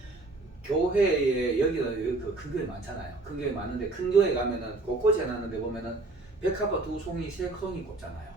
교회에 여기는 그 큰 교회 많잖아요. 큰 교회 많은데 큰 교회 가면은 곳곳이 해놨는데 보면은 백합화 2송이 3송이 꽂잖아요.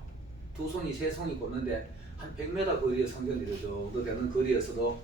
2송이 3송이 꽂는데 한 100m 거리에 성전들이 정도 되는 거리에서도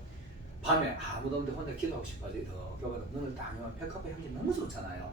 밤에 아무도 없는데 혼자 기도하고 싶어서 이렇게 문을 딱 열면 백합화 향기 너무 좋잖아요.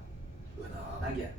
은은하게.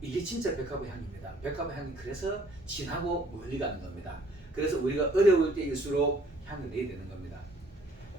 이게 진짜 백합화 향입니다. 백합화 향이 그래서 진하고 멀리 가는 겁니다. 그래서 우리가 어려울 때일수록 향을 내야 되는 겁니다.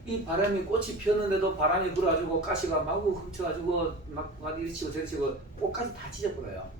이 바람이 꽃이 피었는데도 바람이 불어가지고 가시가 마구 훔쳐가지고 막 이리치고 저리치고 꽃까지 다 찢어버려요.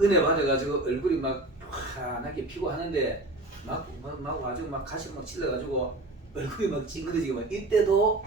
은혜 받아가지고 얼굴이 막 환하게 피고 하는데 막 와가지고 막 가시가 막 찔러가지고 얼굴이 막 찡그러지고 이때도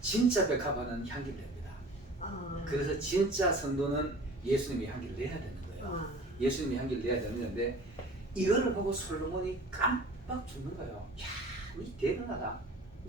진짜 백합화는 향기를 냅니다. 그래서 진짜 성도는 예수님의 향기를 내야 되는 거예요. 예수님의 향기를 내야 되는 건데 이거를 보고 솔로몬이 깜빡 죽는 거예요. 야, 이 대단하다.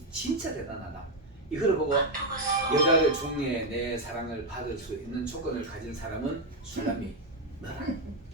진짜 대단하다. 이거를 보고 여자들 중에 내 사랑을 받을 수 있는 조건을 가진 사람은 술람이.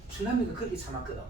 술람이가 그렇게 참았거든.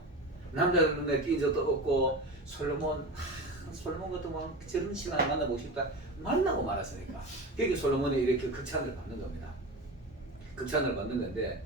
남자들 눈에 띈 적도 없고 솔로몬 세상 솔로몬 같은 뭐 저런 신앙을 만나보고 싶다 만나고 말았으니까 그게 솔로몬이 이렇게 극찬을 받는 겁니다. 극찬을 받는 건데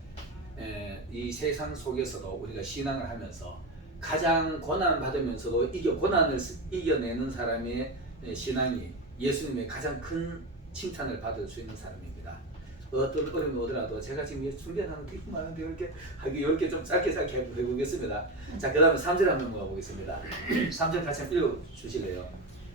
이 세상 속에서도 우리가 신앙을 하면서 가장 고난 받으면서도 고난을 이겨내는 사람의 신앙이 예수님의 가장 큰 칭찬을 받을 수 있는 사람입니다. 어떤 어려움이 오더라도 제가 지금 준비하는 게 많은데 이렇게 좀 짧게 해보겠습니다. 자, 그 다음에 3절 한번 보겠습니다. 3절 같이 한번 읽어주실래요?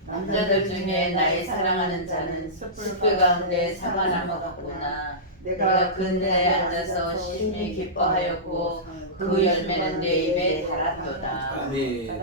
남자들 중에 나의 사랑하는 자는 숯불 가운데 사과나무 같구나. 내가 그늘에 앉아서 심히 기뻐하였고 그 열매는 내 입에 달았도다. 아멘.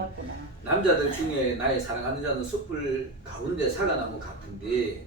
남자들 중에 나의 사랑하는 자는 숯불 가운데 사과나무 같은데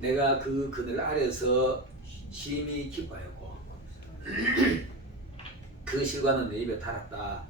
내가 그 그늘 아래서 심히 기뻐하였고 그 실과는 내 입에 달았다.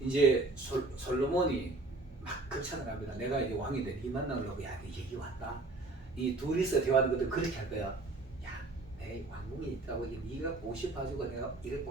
이제 솔로몬이 막 극찬을 합니다. 내가 이제 왕이 돼 네 만나려고 야, 네 얘기 왔다. 이 둘이서 대화하는 것도 그렇게 할 거야. 야, 내 왕궁이 있다고 네가 보고 싶어가지고 내가 이렇게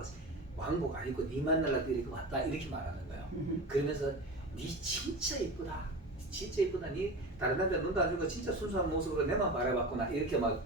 왕복 아니고 네 만나려고 이렇게 왔다 이렇게 말하는 거예요. 그러면서 네 진짜 이쁘다. 진짜 이쁘다. 네 다른 남자 눈도 안 주고 진짜 순수한 모습으로 내만 바라봤구나 이렇게 막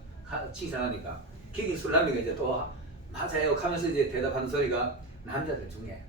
칭찬하니까 거기 술람이가 이제 또 맞아요 하면서 이제 대답하는 소리가 남자들 중에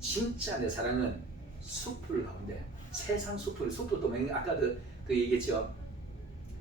진짜 내 사랑은 숲을 가운데 세상 숲을 숲도 아까도 그 얘기했죠.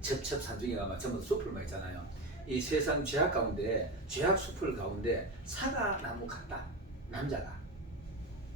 첩첩산중에 가면 전부 숲을만 있잖아요. 이 세상 죄악 가운데 죄악 숲을 가운데 사과나무 같다. 남자가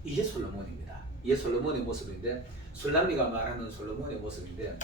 이게 솔로몬입니다. 이게 솔로몬의 모습인데 술람미가 말하는 솔로몬의 모습인데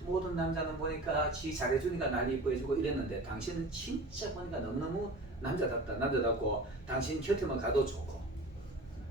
모든 남자는 보니까 지 잘해주니까 날 이뻐해주고 이랬는데 당신은 진짜 보니까 너무너무 남자답고 당신 곁에만 가도 좋고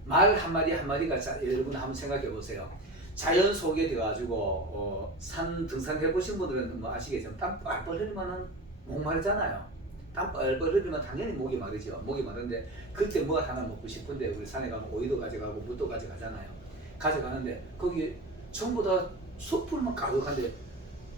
말 한마디 한마디가 여러분 한번 생각해 보세요. 자연 속에 들어가지고 산 등산해 보신 분들은 뭐 아시겠지만 땀 뻘뻘 흘리면은 목마르잖아요. 땀 뻘뻘 흘리면 당연히 목이 마르죠. 목이 마른데 그때 뭐 하나 먹고 싶은데 우리 산에 가면 오이도 가져가고 물도 가져가잖아요. 가져가는데 거기 전부 다 숯불만 가득한데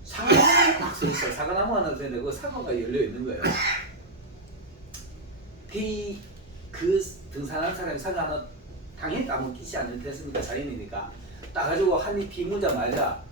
사과나무가 딱 서있어요. 사과나무 하나 있는데 그 사과가 열려 있는 거예요. 그 등산한 사람이 사과 하나 당연히 다 먹히지 않겠습니까? 자연이니까 따가지고 한 입 비무자마자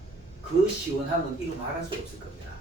그 시원함은 이루 말할 수 없을 겁니다.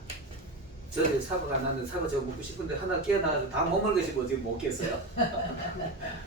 저희 사과가 나는데 사과 저거 먹고 싶은데 하나 깨어나가지고 다 못 먹고 싶어 지금 못 깼어요.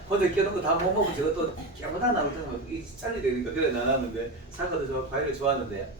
혼자 깨어놓은 거 다 못 먹고 저것도 깨어나 나올 때는 잘리 되니까 그래 나눴는데 사과도 좋아 과일을 좋아하는데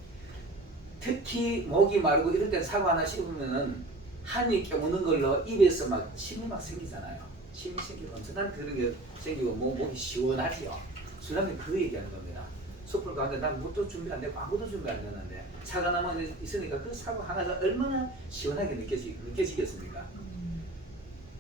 특히 목이 마르고 이럴 때 사과 하나 씹으면은 한 입 깨무는 걸로 입에서 막 침이 막 생기잖아요. 침이 생기고 엄청난 그런 게 생기고 목이 시원하지요. 술람이 그 얘기하는 겁니다. 숯불 가운데 난 물도 준비 안 되고 아무도 준비 안 되는데 사과나무 있으니까 그 사과 하나가 얼마나 시원하게 느껴지겠습니까?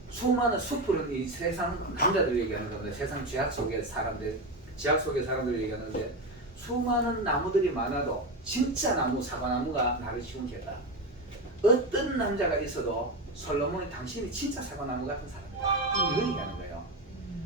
수많은 숯불은 이 세상 남자들 얘기하는 건데 세상 죄악 속의 사람들 얘기하는데 수많은 나무들이 많아도 진짜 나무 사과나무가 나를 시원케 했다. 어떤 남자가 있어도 솔로몬이 당신이 진짜 사과나무 같은 사람이다. 이런 얘기하는 거예요.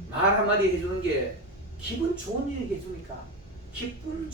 말 한마디 해주는 게 기분 좋은 얘기 해주니까 기쁨이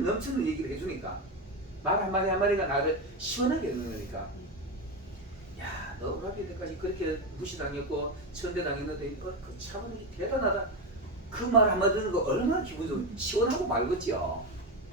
넘치는 얘기를 해주니까 말 한마디가 나를 시원하게 해주는 거니까 야, 너 어릴 때까지 그렇게 무시당했고 천대당했는데 그 차원이 대단하다. 그 말 한마디 듣는 거 얼마나 기분이 좀 시원하고 말거지요.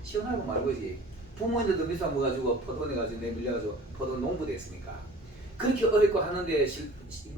시원하고 말거지. 부모님들도 미사 먹어가지고 포도 내가지고 내밀려가지고 포도 농부 됐으니까 그렇게 어렵고 하는데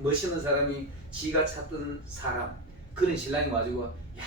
멋있는 사람이 지가 찾던 사람 그런 신랑이 와가지고 야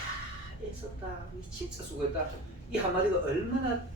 애썼다 진짜 수고했다 이 한마디가 얼마나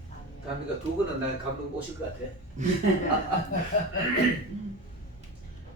감미가 두 분은 나 감동 오실 것 같아.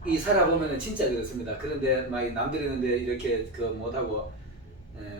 이 살아보면은 진짜 그렇습니다. 그런데 막 남들이는데 이렇게 그 못하고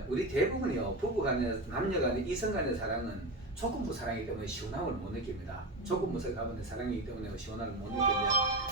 우리 대부분이요 부부간에 남녀간에 이성간의 사랑은 조건부 사랑이기 때문에 시원함을 못 느낍니다. 조건부 사랑의 사랑이기 때문에 시원함을 못 느끼는데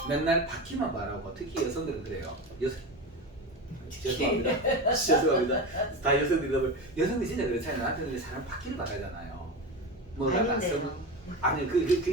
맨날 받기만 바라고 특히 여성들은 그래요. 죄송합니다. 죄송합니다. 다 여성들이 진짜 그렇잖아요. 나한테는 사람 받기를 바라잖아요. 뭐 아니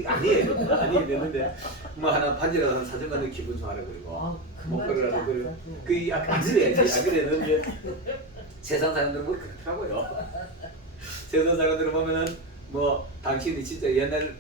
아니에요. 아니게 되는데 뭐 하나 반지라도 하나 사정하는 기분 좋아라 그리고 목걸이라도 그리고 안 그래야지 안 그래는데 세상 사람들은 뭐 그렇더라고요. 세상 사람들을 보면은 뭐 당신이 진짜 옛날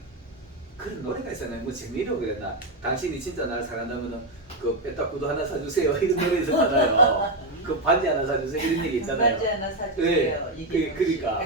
그런 노래가 있잖아요. 뭐 재미로 그랬나? 당신이 진짜 날 사랑한다면은 그 빼딱구도 하나 사주세요. 이런 노래 있었잖아요. 그 반지 하나 사주세요. 이런 얘기 있잖아요. 반지 하나 사주세요. 네. 그러니까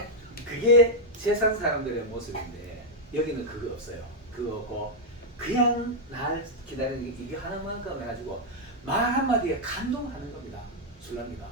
그게 세상 사람들의 모습인데 여기는 그거 없어요. 그거 없고 그냥 날 기다리는 게 이게 하나만큼 해가지고 말 한마디에 감동하는 겁니다. 술람이가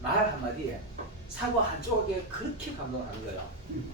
말 한마디에 사고 한쪽에 그렇게 감동하는 거예요.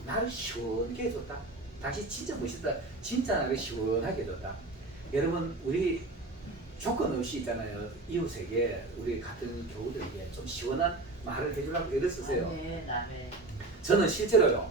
나를 시원하게 해줬다. 당신 진짜 멋있다. 진짜 나를 시원하게 해줬다. 여러분 우리 조건 없이 있잖아요. 이웃에게 우리 같은 교우들에게 좀 시원한 말을 해주려고 애를 쓰세요. 저는 실제로요.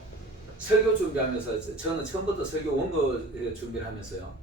설교 준비하면서 저는 처음부터 설교 원고 준비를 하면서요.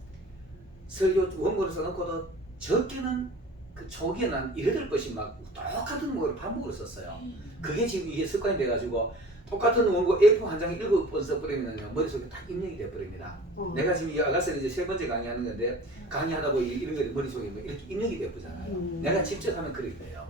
설교 원고를 써놓고도 적게는 그 초기에는 한 8번씩 막 똑같은 원고를 반복으로 썼어요. 그게 지금 이게 습관이 돼가지고 똑같은 원고 A4 한 장에 7번 써버리면요 머릿속에 딱 입력이 돼버립니다. 내가 지금 이 아가씨는 이제 3번째 강의하는 건데 강의하다 보니 이런 게 머릿속에 이렇게 입력이 돼버잖아요. 내가 직접 하면 그렇게 돼요.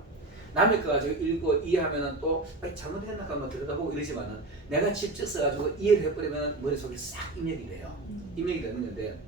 남의 거 가지고 읽고 이해하면은 또 잘못했나 한번 들여다보고 이러지만은 내가 직접 써가지고 이해를 해버리면 머릿속에 싹 입력이 돼요. 입력이 되는 건데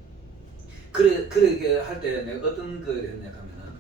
그러게 할 때 내가 어떤 거를 했냐 하면은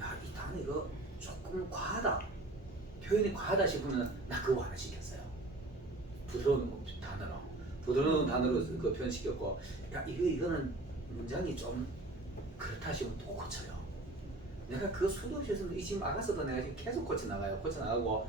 야, 이 단어 이거 조금 과하다. 표현이 과하다 싶으면 나 그거 하나 시켰어요. 부드러운 단어로 그 표현시켰고 야 이거는 문장이 좀 그렇다 싶으면 또 고쳐요. 내가 그 수도 없이 했으면 이 지금 알았어도 내가 지금 계속 고쳐나가고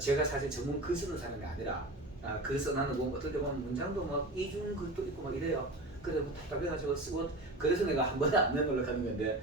제가 사실 전문 글 쓰는 사람이 아니라 글 써나는 거 어떨 때 보면 문장도 막 이중 글도 있고 막 이래요. 그래서 뭐 답답해가지고 쓰고 그래서 내가 한 번에 안 내놓으려고 하는 건데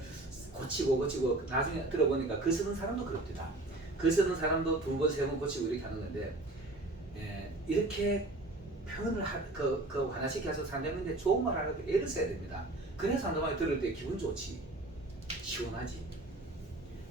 고치고 나중에 들어보니까 글 쓰는 사람도 그렇다. 글 쓰는 사람도 2번, 3번 고치고 이렇게 하는 건데 이렇게 표현을 그 하나씩 해서 상대방인데 좋은 말 하려고 애를 써야 됩니다. 그래서 상대방이 들을 때 기분 좋지. 시원하지.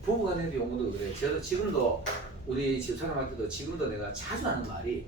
부부간에도 용어도 그래. 저도 지금도 우리 집사람한테도 지금도 내가 자주 하는 말이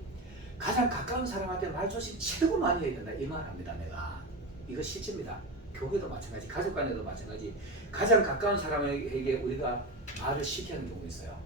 가장 가까운 사람한테 말 조심 최고 많이 해야 된다 이 말 합니다. 내가 이거 실제입니다. 교회도 마찬가지, 가족 간에도 마찬가지. 가장 가까운 사람에게 우리가 말을 쉽게 하는 경우가 있어요.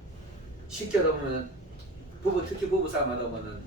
쉽게 하다 보면 특히 부부 싸움 하다 보면은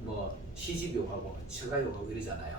뭐 시집 욕하고 처가 욕하고 이러잖아요.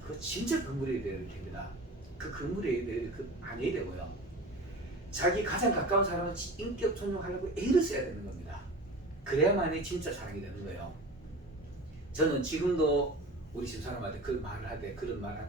그거 진짜 금물이 됩니다. 그 금물이 안 해야 되고요. 자기 가장 가까운 사람은 인격 존중하려고 애를 써야 되는 겁니다. 그래야만이 진짜 사랑이 되는 거예요. 저는 지금도 우리 집사람한테 그 말을 할 때 그런 말을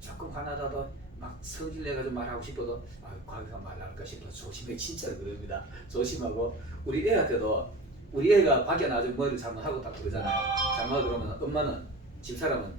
조금 화나다도 막 성질 내가지고 말하고 싶어도 과거가 말할까 싶어 조심해 진짜 그럽니다. 조심하고 우리 애한테도 우리 애가 밖에 나가서 뭐를 잘못하고 딱 그러잖아요. 잘못하고 그러면 엄마는 집사람은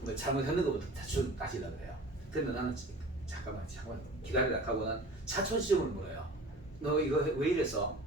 뭐 잘못했는 것부터 대충 따지라 그래요. 근데 나는 잠깐만 기다리라 하고는 차초지점을 물어요. 너 이거 왜 이랬어?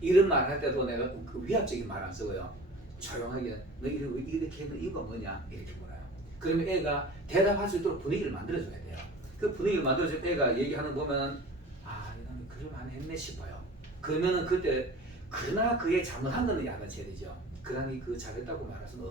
이런 말 할 때도 내가 그 위압적인 말 안 쓰고요. 조용하게 너 이렇게 했는 이유가 뭐냐 이렇게 물어요. 그러면 애가 대답할 수 있도록 분위기를 만들어줘야 돼요. 그 분위기를 만들어주면 애가 얘기하는 거 보면 이놈이 그럴만 했네 싶어요. 그러면은 그때 그러나 그게 잘못한 거는 야단쳐야 되죠. 그러니 그 잘했다고 말할 수는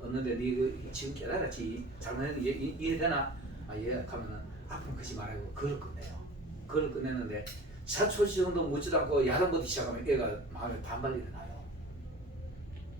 없는데 네 지금 깨달았지 잘못했는데 이해되나? 하면은 앞으로 그러지 말라고 그걸 끝내요. 그걸 끝내는데 차초지 정도 묻지도 않고 야단부터 시작하면 애가 마음에 반발이 일어나요.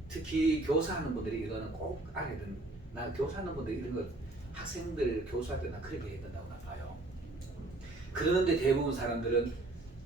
특히 교사하는 분들이 이거는 꼭 알아야 된다. 나 교사하는 분들이 이런 거 학생들 교수할 때 나 그렇게 해야 된다고 나 봐요. 그러는데 대부분 사람들은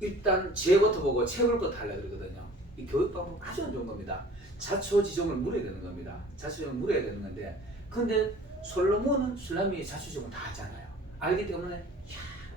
일단 죄부터 보고 체벌부터 하려고 그러거든요. 이 교육 방법 아주 안 좋은 겁니다. 자초지종을 물어야 되는 겁니다. 자초지종을 물어야 되는 건데 근데 솔로몬은 술람이 자초지종을 다 하잖아요. 알기 때문에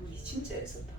이 진짜 애썼다.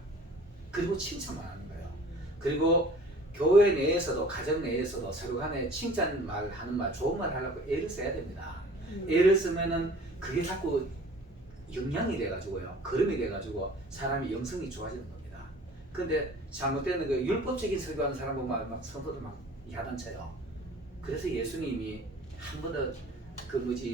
그리고 칭찬만 하는 거예요. 그리고 교회 내에서도 가정 내에서도 서로 간에 칭찬 말 하는 말 좋은 말 하려고 애를 써야 됩니다. 애를 쓰면은 그게 자꾸 영향이 돼가지고요. 걸음이 돼가지고 사람이 영성이 좋아지는 겁니다. 근데 잘못되는 그 율법적인 설교하는 사람 보면 막 성도들 막 야단쳐요. 그래서 예수님이 한 번 더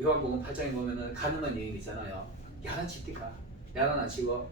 요한복음 8장에 보면은 가늠한 여인 있잖아요. 야단칩니까? 야단 안 치고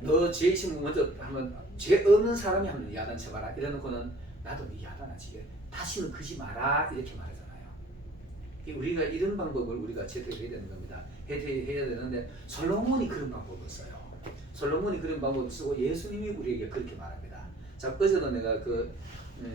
너 죄 있으면 먼저 한번 죄 없는 사람이 한번 야단 쳐봐라. 이래놓고는 나도 네 야단 안 치게 다시는 그지 마라 이렇게 말하잖아요. 우리가 이런 방법을 우리가 제대로 해야 되는 겁니다. 해야 되는데 솔로몬이 그런 방법을 써요. 솔로몬이 그런 방법을 쓰고 예수님이 우리에게 그렇게 말합니다. 자, 어제도 내가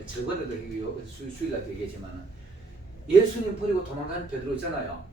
저번에도 수요일날 얘기했지만 예수님 버리고 도망간 베드로 있잖아요.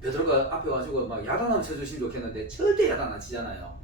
베드로가 앞에 와가지고 막 야단 한번 쳐주시면 좋겠는데 절대 야단 안 치잖아요.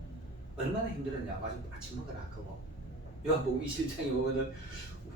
얼마나 힘들었냐. 와가지고 아침 먹으라 하고 요한복음 21장에 보면은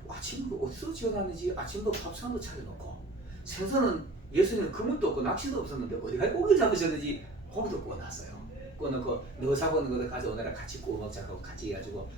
아침부터 어디서 지어놨는지 아침부터 밥상도 차려놓고 생선은 예수님은 그물도 없고 낚시도 없었는데 어디가 고기를 잡으셨는지 고기도 구워놨어요. 구워놓고 너 잡아오는 거를 가져오느라 같이 구워 먹자고 같이 해가지고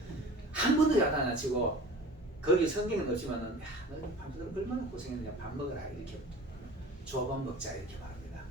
한 번도 야단 안 치고 거기 성경은 없지만은 야 너는 밤새도록 얼마나 고생했느냐 밥 먹어라 이렇게 조밥 먹자 이렇게 말합니다.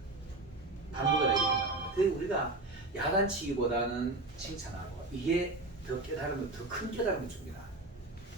밥 먹어라 이렇게 말합니다. 그래서 우리가 야단치기보다는 칭찬하고 이게 더 깨달음을 더 큰 깨달음을 줍니다.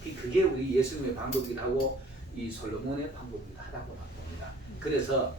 그게 우리 예수님의 방법이기도 하고 이 솔로몬의 방법이기도 하다고 봅니다. 그래서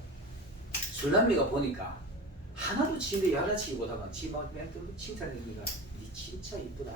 술람미가 보니까 하나도 지인데 야단치기보다는 지막 맨처음 칭찬해주니까 니 진짜 이쁘다.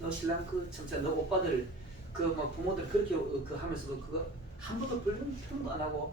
너 신랑 그 진짜 너 오빠들 그 뭐 부모들 그렇게 그 하면서도 그거 한 번도 별로 표현도 안 하고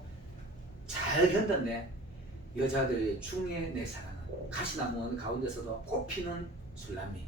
잘 견뎠네. 여자들 중에 내 사랑은 가시나무 가운데서도 꽃피는 술람미.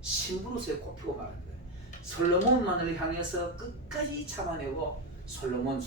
신부로서의 꽃피고 말하는 거예요. 솔로몬만을 향해서 끝까지 참아내고 솔로몬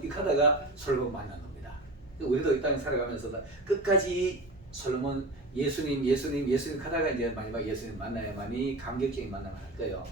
이렇게 하다가 솔로몬 만난 겁니다. 우리도 이 땅에 살아가면서 끝까지 솔로몬 예수님 하다가 이제 마지막 예수님 만나야만이 감격적인 만남을 할 거예요.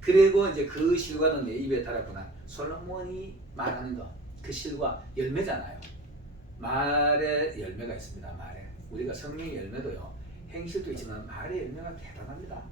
그리고 이제 그 실과는 내 입에 달았구나. 솔로몬이 말하는 거, 그 실과 열매잖아요. 말에 열매가 있습니다. 말에 우리가 성령의 열매도요 행실도 있지만 말의 열매가 대단합니다.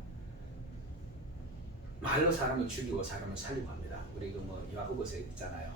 말로 사람을 죽이고 사람을 살리고 합니다. 우리 그 뭐 야고보서에 있잖아요.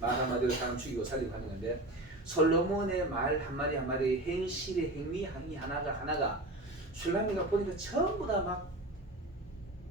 말 한마디로 사람 죽이고 살리고 하는 건데 솔로몬의 말 한마디 한마디 행실의 행위 하나가 술람미가 보니까 전부 다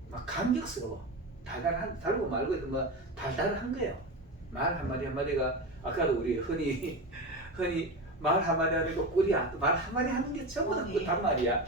막 감격스러워. 달고 말고 뭐 달달한 거예요. 말 한마디 한마디가 아까도 우리 흔히 말 한마디 하고 꿀이야. 말 한마디 하는 게 전부 다 꿀단 말이야.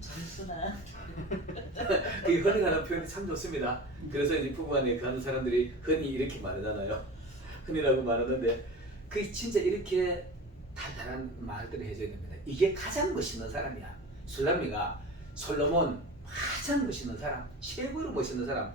잠수나. 이 흔히라는 표현이 참 좋습니다. 그래서 이제 부부간에 가는 사람들이 흔히 이렇게 말하잖아요. 흔히라고 말하는데 그 진짜 이렇게 달달한 말들을 해줘야 됩니다. 이게 가장 멋있는 사람이야. 술람미가 솔로몬 가장 멋있는 사람, 최고로 멋있는 사람.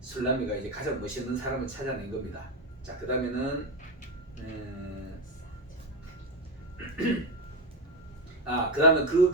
술람미가 이제 가장 멋있는 사람을 찾아낸 겁니다. 자, 그 다음에는 그 다음에 그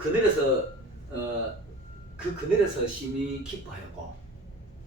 그늘에서 심히 기뻐하였고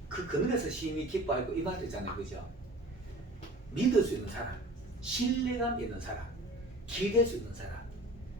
그 그늘에서 심히 기뻐하였고 이 말이잖아요, 그죠? 믿을 수 있는 사람, 신뢰감 있는 사람, 기댈 수 있는 사람.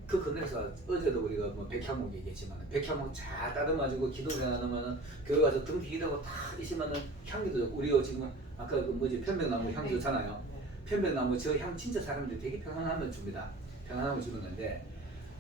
그 그늘에서 어제도 우리가 뭐 백향목 얘기했지만 백향목 잘 따듬어가지고 기도를 하면은 교회 가서 등 비기다고 다 있으면은 향기도 좋고 우리가 지금 아까 그 뭐지 편백나무 향기 좋잖아요. 편백나무 저 향 진짜 사람들이 되게 평안함을 줍니다. 평안함을 주는 건데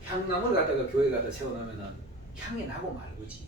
향나무를 갖다가 교회 갖다 세워놓으면은 향이 나고 말고지.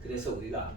그래서 우리가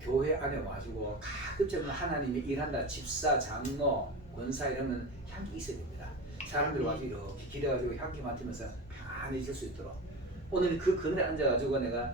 교회 안에 와가지고 가급적이면 하나님이 일한다 집사, 장로, 권사 이러면 향기 있어야 됩니다. 사람들이 와서 이렇게 기대가지고 향기 맡으면서 편안해질 수 있도록 오늘 그 그늘에 앉아가지고 내가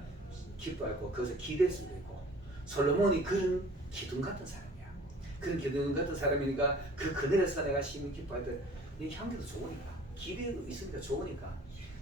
기뻐하고 거기서 기댈 수도 있고 솔로몬이 그런 기둥 같은 사람이야. 그런 기둥 같은 사람이니까 그 그늘에서 내가 심히 기뻐할 때 이 향기도 좋으니까 기대도 있으니까 좋으니까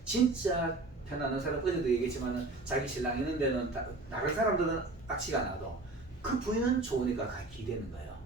진짜 편안한 사람. 어제도 얘기했지만은 자기 신랑 있는 데는 다른 사람들은 악취가 나도 그 부인은 좋으니까 기대는 거예요.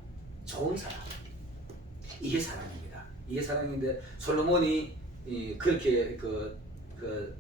좋은 사람. 이게 사랑입니다. 이게 사랑인데 솔로몬이 그렇게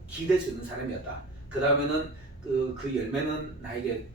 기댈 수 있는 사람이었다. 그 다음에는 그 열매는 나에게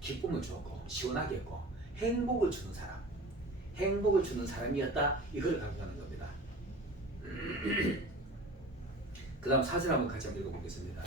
기쁨을 줬고 시원하게 했고 행복을 주는 사람, 행복을 주는 사람이었다. 이걸 갖고 가는 겁니다. 그 다음 사진 한번 같이 한번 읽어보겠습니다.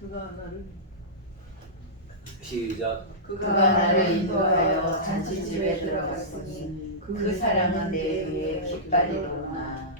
그가 나를 시작. 그가 나를 인도하여 잔치집에 들어갔으니 그 사랑은 내 위에 깃발이로구나.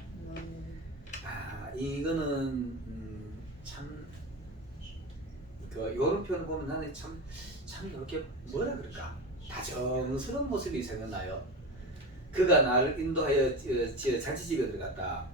이거는 참 이런 표현을 보면 나는 참 이렇게 뭐라 그럴까 다정스러운 모습이 생각나요. 그가 나를 인도하여 잔치집에 들어갔다.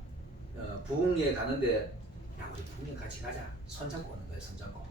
부흥회에 가는데 야 우리 부흥회 같이 가자. 손잡고 오는 거예요. 손잡고.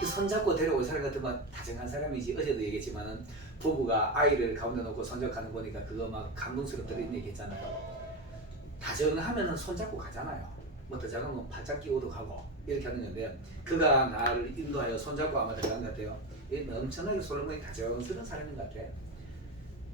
그 손잡고 데려올 사람 같으면 다정한 사람이지. 어제도 얘기했지만은 부부가 아이를 가운데 놓고 손잡고 가는 거 보니까 그거 막 감동스럽다 이런 얘기했잖아요. 다정하면은 손잡고 가잖아요. 뭐 더 작은 건 팔짱 끼고도 가고 이렇게 하는 건데 그가 나를 인도하여 손잡고 아마 들어간 것 같아요. 엄청나게 솔로몬이 다정스러운 사람인 것 같아.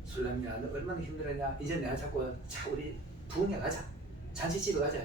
솔로몬이 너 얼마나 힘들었냐. 이제 내가 자꾸 자 우리 부흥회 가자. 잔치집에 가자.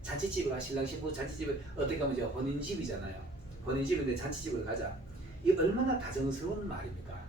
잔치집에 가. 신랑 신부 잔치집에 어떻게 하면 이제 혼인집이잖아요. 혼인집인데 잔치집을 가자. 이 얼마나 다정스러운 말입니까?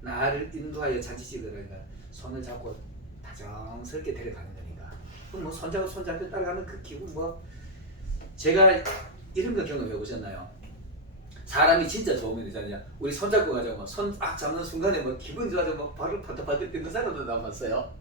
나를 인도하여 잔치집으니까 손을 잡고 다정스럽게 데려가는 거니까. 그럼 뭐 손잡고 따라가는 그 기분 뭐 제가 이런 거 경험해 보셨나요? 사람이 진짜 좋으면 있잖아요. 우리 손잡고 가자고 손딱 잡는 순간에 뭐 기분 좋아져 뭐 발을 파닥파닥 뛰는 사람도 남았어요.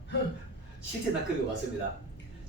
실제 나 그거 봤습니다.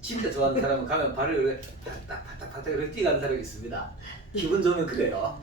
진짜 좋아하는 사람은 가면 발을 이렇게 파닥파닥 이렇게 뛰어가는 사람이 있습니다. 기분 좋으면 그래요.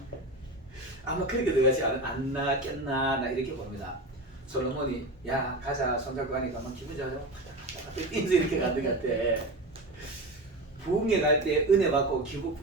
아마 그렇게 들어가지 않나 깼나 나 이렇게 봅니다. 솔로몬이 야 가자 손잡고 가니까 막 기분 좋아져 파닥파닥 뛰면서 이렇게 가는 것 같아. 부흥회 갈 때 은혜 받고 기분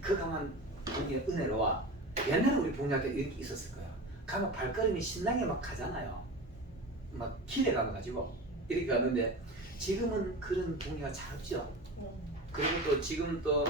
그 가만 부흥회 은혜로 와. 옛날에 우리 부흥회 때 이렇게 있었을 거예요. 가면 발걸음이 신나게 막 가잖아요. 막 길에 가가지고 이렇게 가는데 지금은 그런 부흥회가 잘 없죠. 그리고 또 지금 또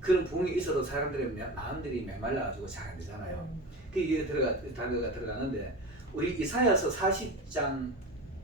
그런 부흥이 있어도 사람들의 마음들이 메말라가지고 잘 안 되잖아요. 그 이게 들어가는데 우리 이사야서 40장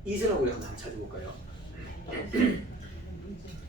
2절을 우리 한번 찾아볼까요?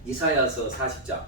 이사야서 40장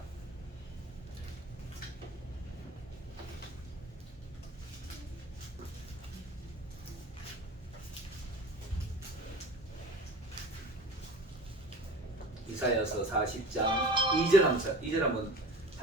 이사야서 40장 2절 한번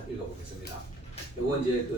읽어보겠습니다. 요거 이제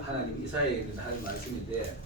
하나님 이사야에 있는 하나님 말씀인데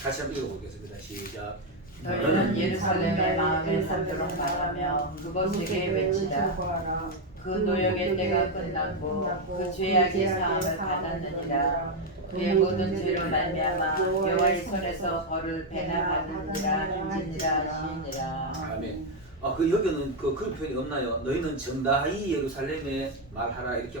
같이 한번 읽어보겠습니다. 시작. 너희는 예루살렘의 마음에 삼도록 말하며 그곳에게 외치라. 그 노역의 때가 끝났고 그 죄악의 사함을 받았느니라. 그의 모든 죄로 말미암아 여호와의 손에서 벌을 배나 받으니라 인지니라 시니라. 아멘. 그 여기는 그 표현이 없나요? 너희는 정다히 예루살렘에 말하라 이렇게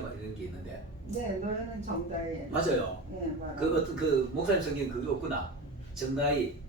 말하는 게 있는데. 네, 너희는 정다히. 맞아요. 네, 맞아요. 그 어떤 그 목사님 성경 그게 없구나. 정다히.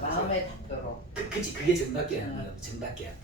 마음에 닿도록. 그치 그게 정답게 하는 거예요. 정답게.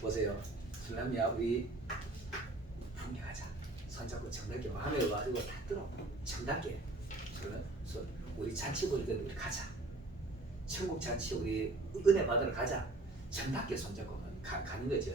보세요. 술람이야 우리 풍경하자. 손잡고 정답게 마음에 와가지고 닿도록 정답게. 우리 잔치 보일 때도 우리 가자. 천국 잔치 우리 은혜 받으러 가자. 정답게 손잡고 가는 거죠.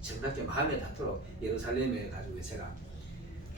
정답게 마음에 닿도록 예루살렘에 가지고 제가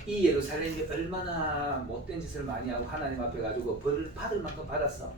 이 예루살렘이 얼마나 못된 짓을 많이 하고 하나님 앞에 가지고 벌을 받을 만큼 받았어.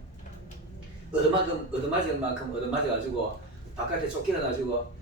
얻어맞을 만큼 얻어맞아가지고 바깥에 쫓겨나가지고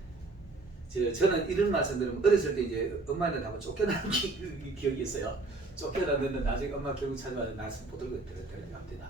저는 이런 말씀 들으면 어렸을 때 이제 엄마한테 한번 쫓겨난 기억이 있어요. 쫓겨났는데 나중에 엄마 결국 찾아와서 말씀 보들고 데려갑니다.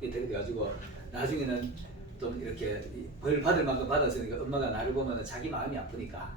데려가지고 나중에는 좀 이렇게 벌 받을 만큼 받았으니까 엄마가 나를 보면 자기 마음이 아프니까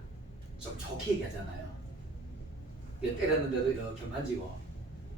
좀 좋게 얘기하잖아요. 때렸는데도 이렇게 만지고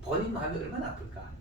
본인 마음이 얼마나 아플까.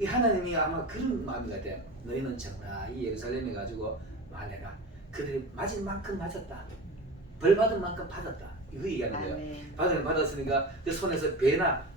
이 하나님이 아마 그런 마음이 같아요. 너희는 정다히 예루살렘에 가지고 말해라. 그들이 맞을 만큼 맞았다. 벌 받은 만큼 받았다. 이거 얘기하는 거예요. 받았으니까 그 손에서 배나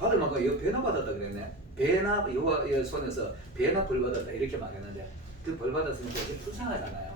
받을 만큼 이거 배나 받았다 그랬네. 배나 여호와 손에서 배나 벌 받았다 이렇게 말했는데 그 벌 받았으니까 이게 불쌍하잖아요.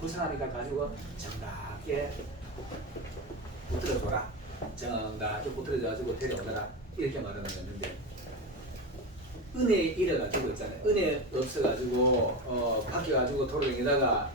불쌍하니까 가지고 정답게 붙들어줘라. 정답게 붙들어줘가지고 데려오더라. 이렇게 말하는 건데 은혜에 잃어가지고 있잖아요. 은혜 없어가지고 바뀌어가지고 돌아다니다가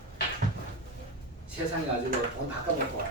세상에 가지고 돈 바꿔먹고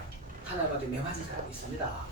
하나님 앞에 매맞은 사람이 있습니다.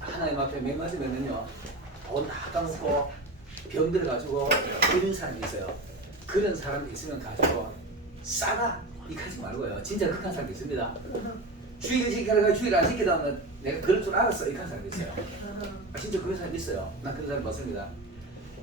하나님 앞에 매맞으면은요 돈 바꿔먹고 병 들어가지고 이런 사람이 있어요. 그런 사람이 있으면 가지고 싸가 이렇게 하지 말고요. 진짜 극한 사람이 있습니다. 주의를 지키다가 주의를 안 지키다 보면 내가 그럴 줄 알았어 이렇게 하는 사람이 있어요. 진짜 그런 사람이 있어요. 난 그런 사람 봤습니다.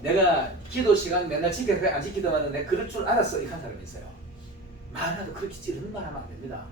내가 기도 시간 맨날 지키다가 안 지키다만 내가 그럴 줄 알았어 이렇게 하는 사람이 있어요. 말하도 그렇게 찌르는 말 하면 안 됩니다.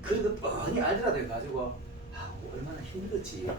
그런 거 뻔히 알더라도 해가지고 얼마나 힘들었지.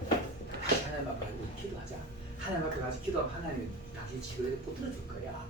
다시 하나님 앞에 가지고 기도하자. 하나님 앞에 가서 기도하면 하나님이 당신 지그러져 붙들어줄 거야.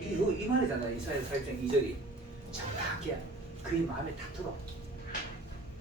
이 말이잖아요. 이사야 40장 2절이 정확하게 그의 마음에 닿도록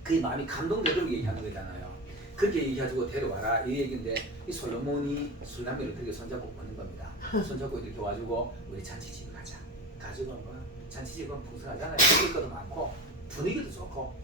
그의 마음이 감동되도록 얘기하는 거잖아요. 그렇게 얘기해가지고 데려와라 이 얘기인데 이 솔로몬이 술담배를 들게 손잡고 오는 겁니다. 손잡고 이렇게 와가지고 우리 잔치집에 가자. 가지고 뭐 잔치집은 풍성하잖아요. 먹을 것도 많고 분위기도 좋고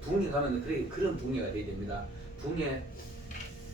부흥회 가면 그런 부흥회가 돼야 됩니다. 부흥회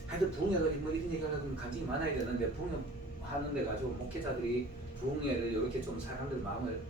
하여튼 부흥회가 뭐 이런 얘기하려면 간증이 많아야 되는데 부흥회 하는데 가지고 목회자들이 부흥회를 이렇게 좀 사람들 마음을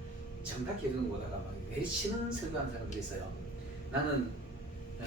정답게 해주는 것보다가 막 내리치는 설교하는 사람들이 있어요. 나는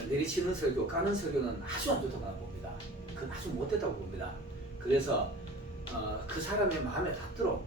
내리치는 설교, 까는 설교는 아주 안 좋다고 봅니다. 그건 아주 못됐다고 봅니다. 그래서 그 사람의 마음에 닿도록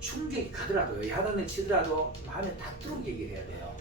충격이 가더라도 야단을 치더라도 마음에 닿도록 얘기를 해야 돼요.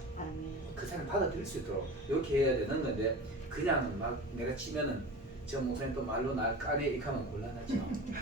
그 사람 받아들일 수 있도록 이렇게 해야 되는 건데 그냥 막 내가 치면은 저 목사님 또 말로 나 까네 이카면 곤란하죠.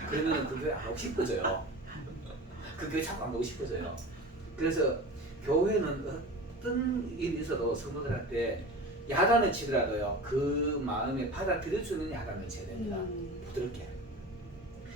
그러면은 그 교회 안 오고 싶어져요. 그 교회 자꾸 안 오고 싶어져요. 그래서 교회는 어떤 일이 있어도 성도들한테 야단을 치더라도요 그 마음에 받아들일 수 있는 야단을 쳐야 됩니다. 부드럽게.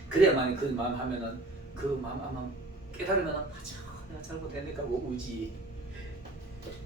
그래야만 그 마음 하면은 그 마음 아마 깨달으면 맞아 내가 잘못했니까 뭐 우지.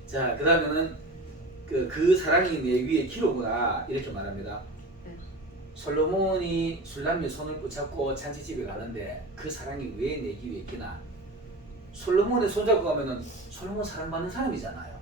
자 그다음에는 그 사랑이 내 위에 기로구나 이렇게 말합니다. 솔로몬이 술람이 손을 붙잡고 잔치집에 가는데 그 사랑이 왜 내 귀 위에 끼나? 솔로몬의 손잡고 가면은 솔로몬 사랑받는 사람이잖아요.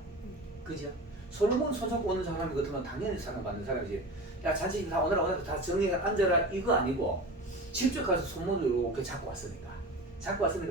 그죠? 솔로몬 손잡고 오는 사람이 같으면 당연히 사랑받는 사람이지. 야 잔치집 다 오느라 다 정리가 앉아라 이거 아니고 직접 가서 손문으로 이렇게 잡고 왔으니까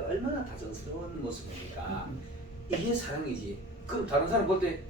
얼마나 다정스러운 모습입니까? 이게 사랑이지. 그럼 다른 사람 볼 때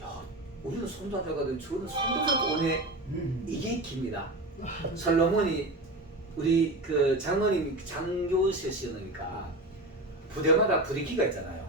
야 우리는 손도 안 잡아도 저는 손도 잡고 오네 이게 깁니다. 솔로몬이 우리 그 장로님 장교시니까 부대마다 부대기가 있잖아요.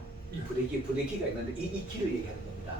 부대기가 있는데 이 기를 얘기하는 겁니다.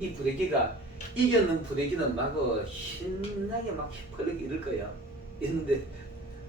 이 부대기가 이겼는 부대기는 막 신나게 막 펄럭 이럴 거예요. 있는데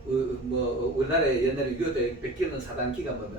뭐 우리나라에 옛날에 6.25때 뺏기는 사단 기가 뭐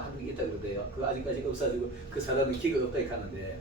한두 개 있다 그러대요. 그 아직까지 없어지고 그 사단은 기가 없다 이렇게 하는데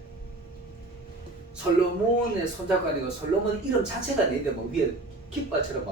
솔로몬의 손잡고 하니까 솔로몬 이름 자체가 아닌데 뭐 위에 깃발처럼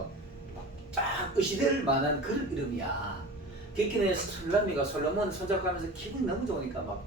막쫙 의시될 만한 그런 이름이야. 그렇게 술람이가 솔로몬 손잡고 하면서 기분이 너무 좋으니까 막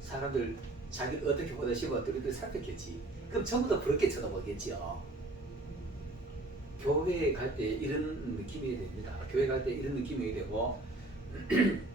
사람들 자기를 어떻게 보다 싶어 들이들 살폈겠지. 그럼 전부 다 부럽게 쳐다보겠죠. 교회에 갈 때 이런 느낌이 됩니다. 교회 갈 때 이런 느낌이 되고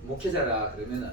목회자라 그러면은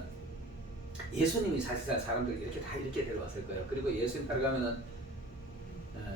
예수님이 사실상 사람들 이렇게 다 이렇게 데려왔을 거예요. 그리고 예수님 따라가면은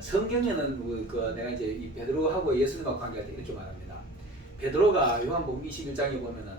성경에는 내가 이제 이 베드로하고 예수님하고 관계할 때 이렇게 말합니다. 베드로가 요한복음 21장에 보면은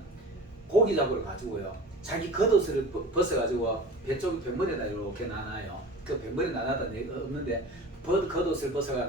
고기 잡으러 가지고요. 자기 겉옷을 벗어가지고 뱃머리에다 이렇게 나눠요. 그 뱃머리 나눠다 없는데 겉옷을 벗어가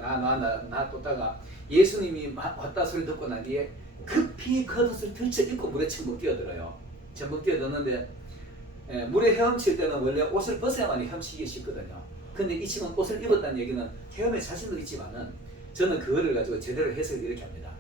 놔뒀다가 예수님이 왔다 소리 듣고 난 뒤에 급히 겉옷을 들쳐 입고 물에 첨벙 뛰어들어요. 첨벙 뛰어드는데 물에 헤엄칠 때는 원래 옷을 벗어야만 헤엄치기 쉽거든요. 근데 이 친구는 옷을 입었다는 얘기는 헤엄에 자신도 있지만은 저는 그거를 가지고 제대로 해석을 이렇게 합니다.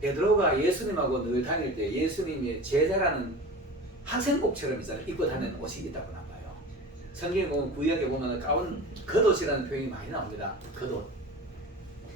베드로가 예수님하고 늘 다닐 때 예수님이 제자라는 학생복처럼 입고 다니는 옷이 있다고 나와요. 성경에 보면 구약에 보면 가운 겉옷이라는 표현이 많이 나옵니다. 겉옷.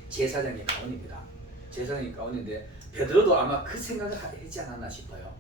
제사장의 가운입니다. 제사장의 가운인데 베드로도 아마 그 생각을 하지 않았나 싶어요.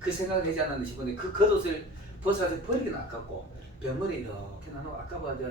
그 생각을 하지 않았나 싶은데 그 겉옷을 벗어서 버리기는 아깝고 뱃머리 이렇게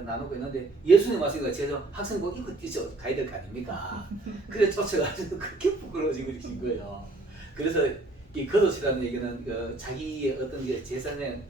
나누고 있는데 예수님 왔으니까 제가 학생복 입고 뛰쳐 가야 될 거 아닙니까? 그래 쫓아가지고 그렇게 부끄러워지고 계신 거예요. 그래서 이 겉옷이라는 얘기는 자기의 어떤 게 제사장의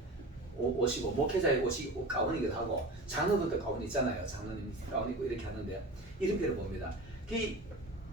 옷이고 목회자의 옷이 가운이기도 하고 장로들도 가운 있잖아요. 장로님 가운 입고 이렇게 하는데 이름표를 봅니다. 그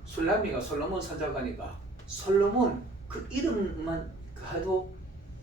술람이가 솔로몬 손잡고 가니까 솔로몬 그 이름만 해도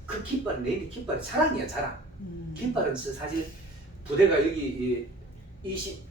그 깃발은 내일 깃발이 자랑이야 자랑. 깃발은 사실 부대가 여기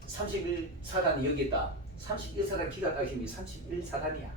31사단이 여기 있다. 31사단 기가 딱 힘이 31사단이야.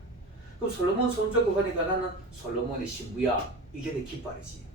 그럼 솔로몬 손잡고 가니까 나는 솔로몬의 신부야. 이게 내 깃발이지.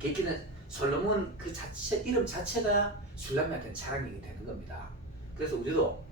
그러니까 솔로몬 그 자체 이름 자체가 술람이한테는 자랑이 되는 겁니다. 그래서 우리도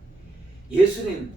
예수님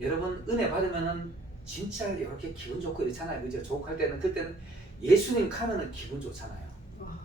여러분 은혜 받으면은 진짜 이렇게 기분 좋고 이렇잖아요. 그죠? 조국할 때는 그때는 예수님 가면은 기분 좋잖아요.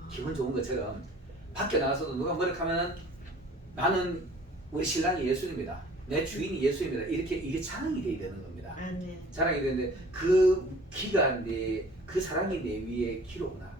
기분 좋은 것처럼 밖에 나가서도 누가 뭐라 하면은 나는 우리 신랑이 예수님이다. 내 주인이 예수님이다. 이렇게 이게 자랑이 돼야 되는 겁니다. 자랑이 되는데 그 기가 그 사랑이 내 위에 기로구나.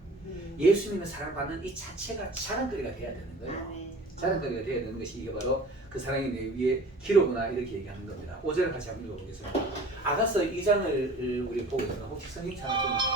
예수님의 사랑받는 이 자체가 자랑거리가 돼야 되는 거예요. 자랑거리가 돼야 되는 것이 이게 바로 그 사랑이 내 위에 기로구나 이렇게 얘기하는 겁니다. 5절을 같이 한번 읽어보겠습니다. 아가서 2장을 우리 보고 있습니다. 혹시 성경창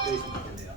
좀 읽으시면 좋겠네요.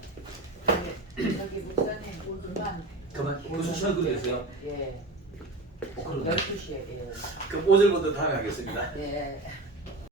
여기 목사님 오늘만 그만 무슨 시간 그러세요? 예. 12시에 예. 그럼 5절부터 다음에 하겠습니다. 예.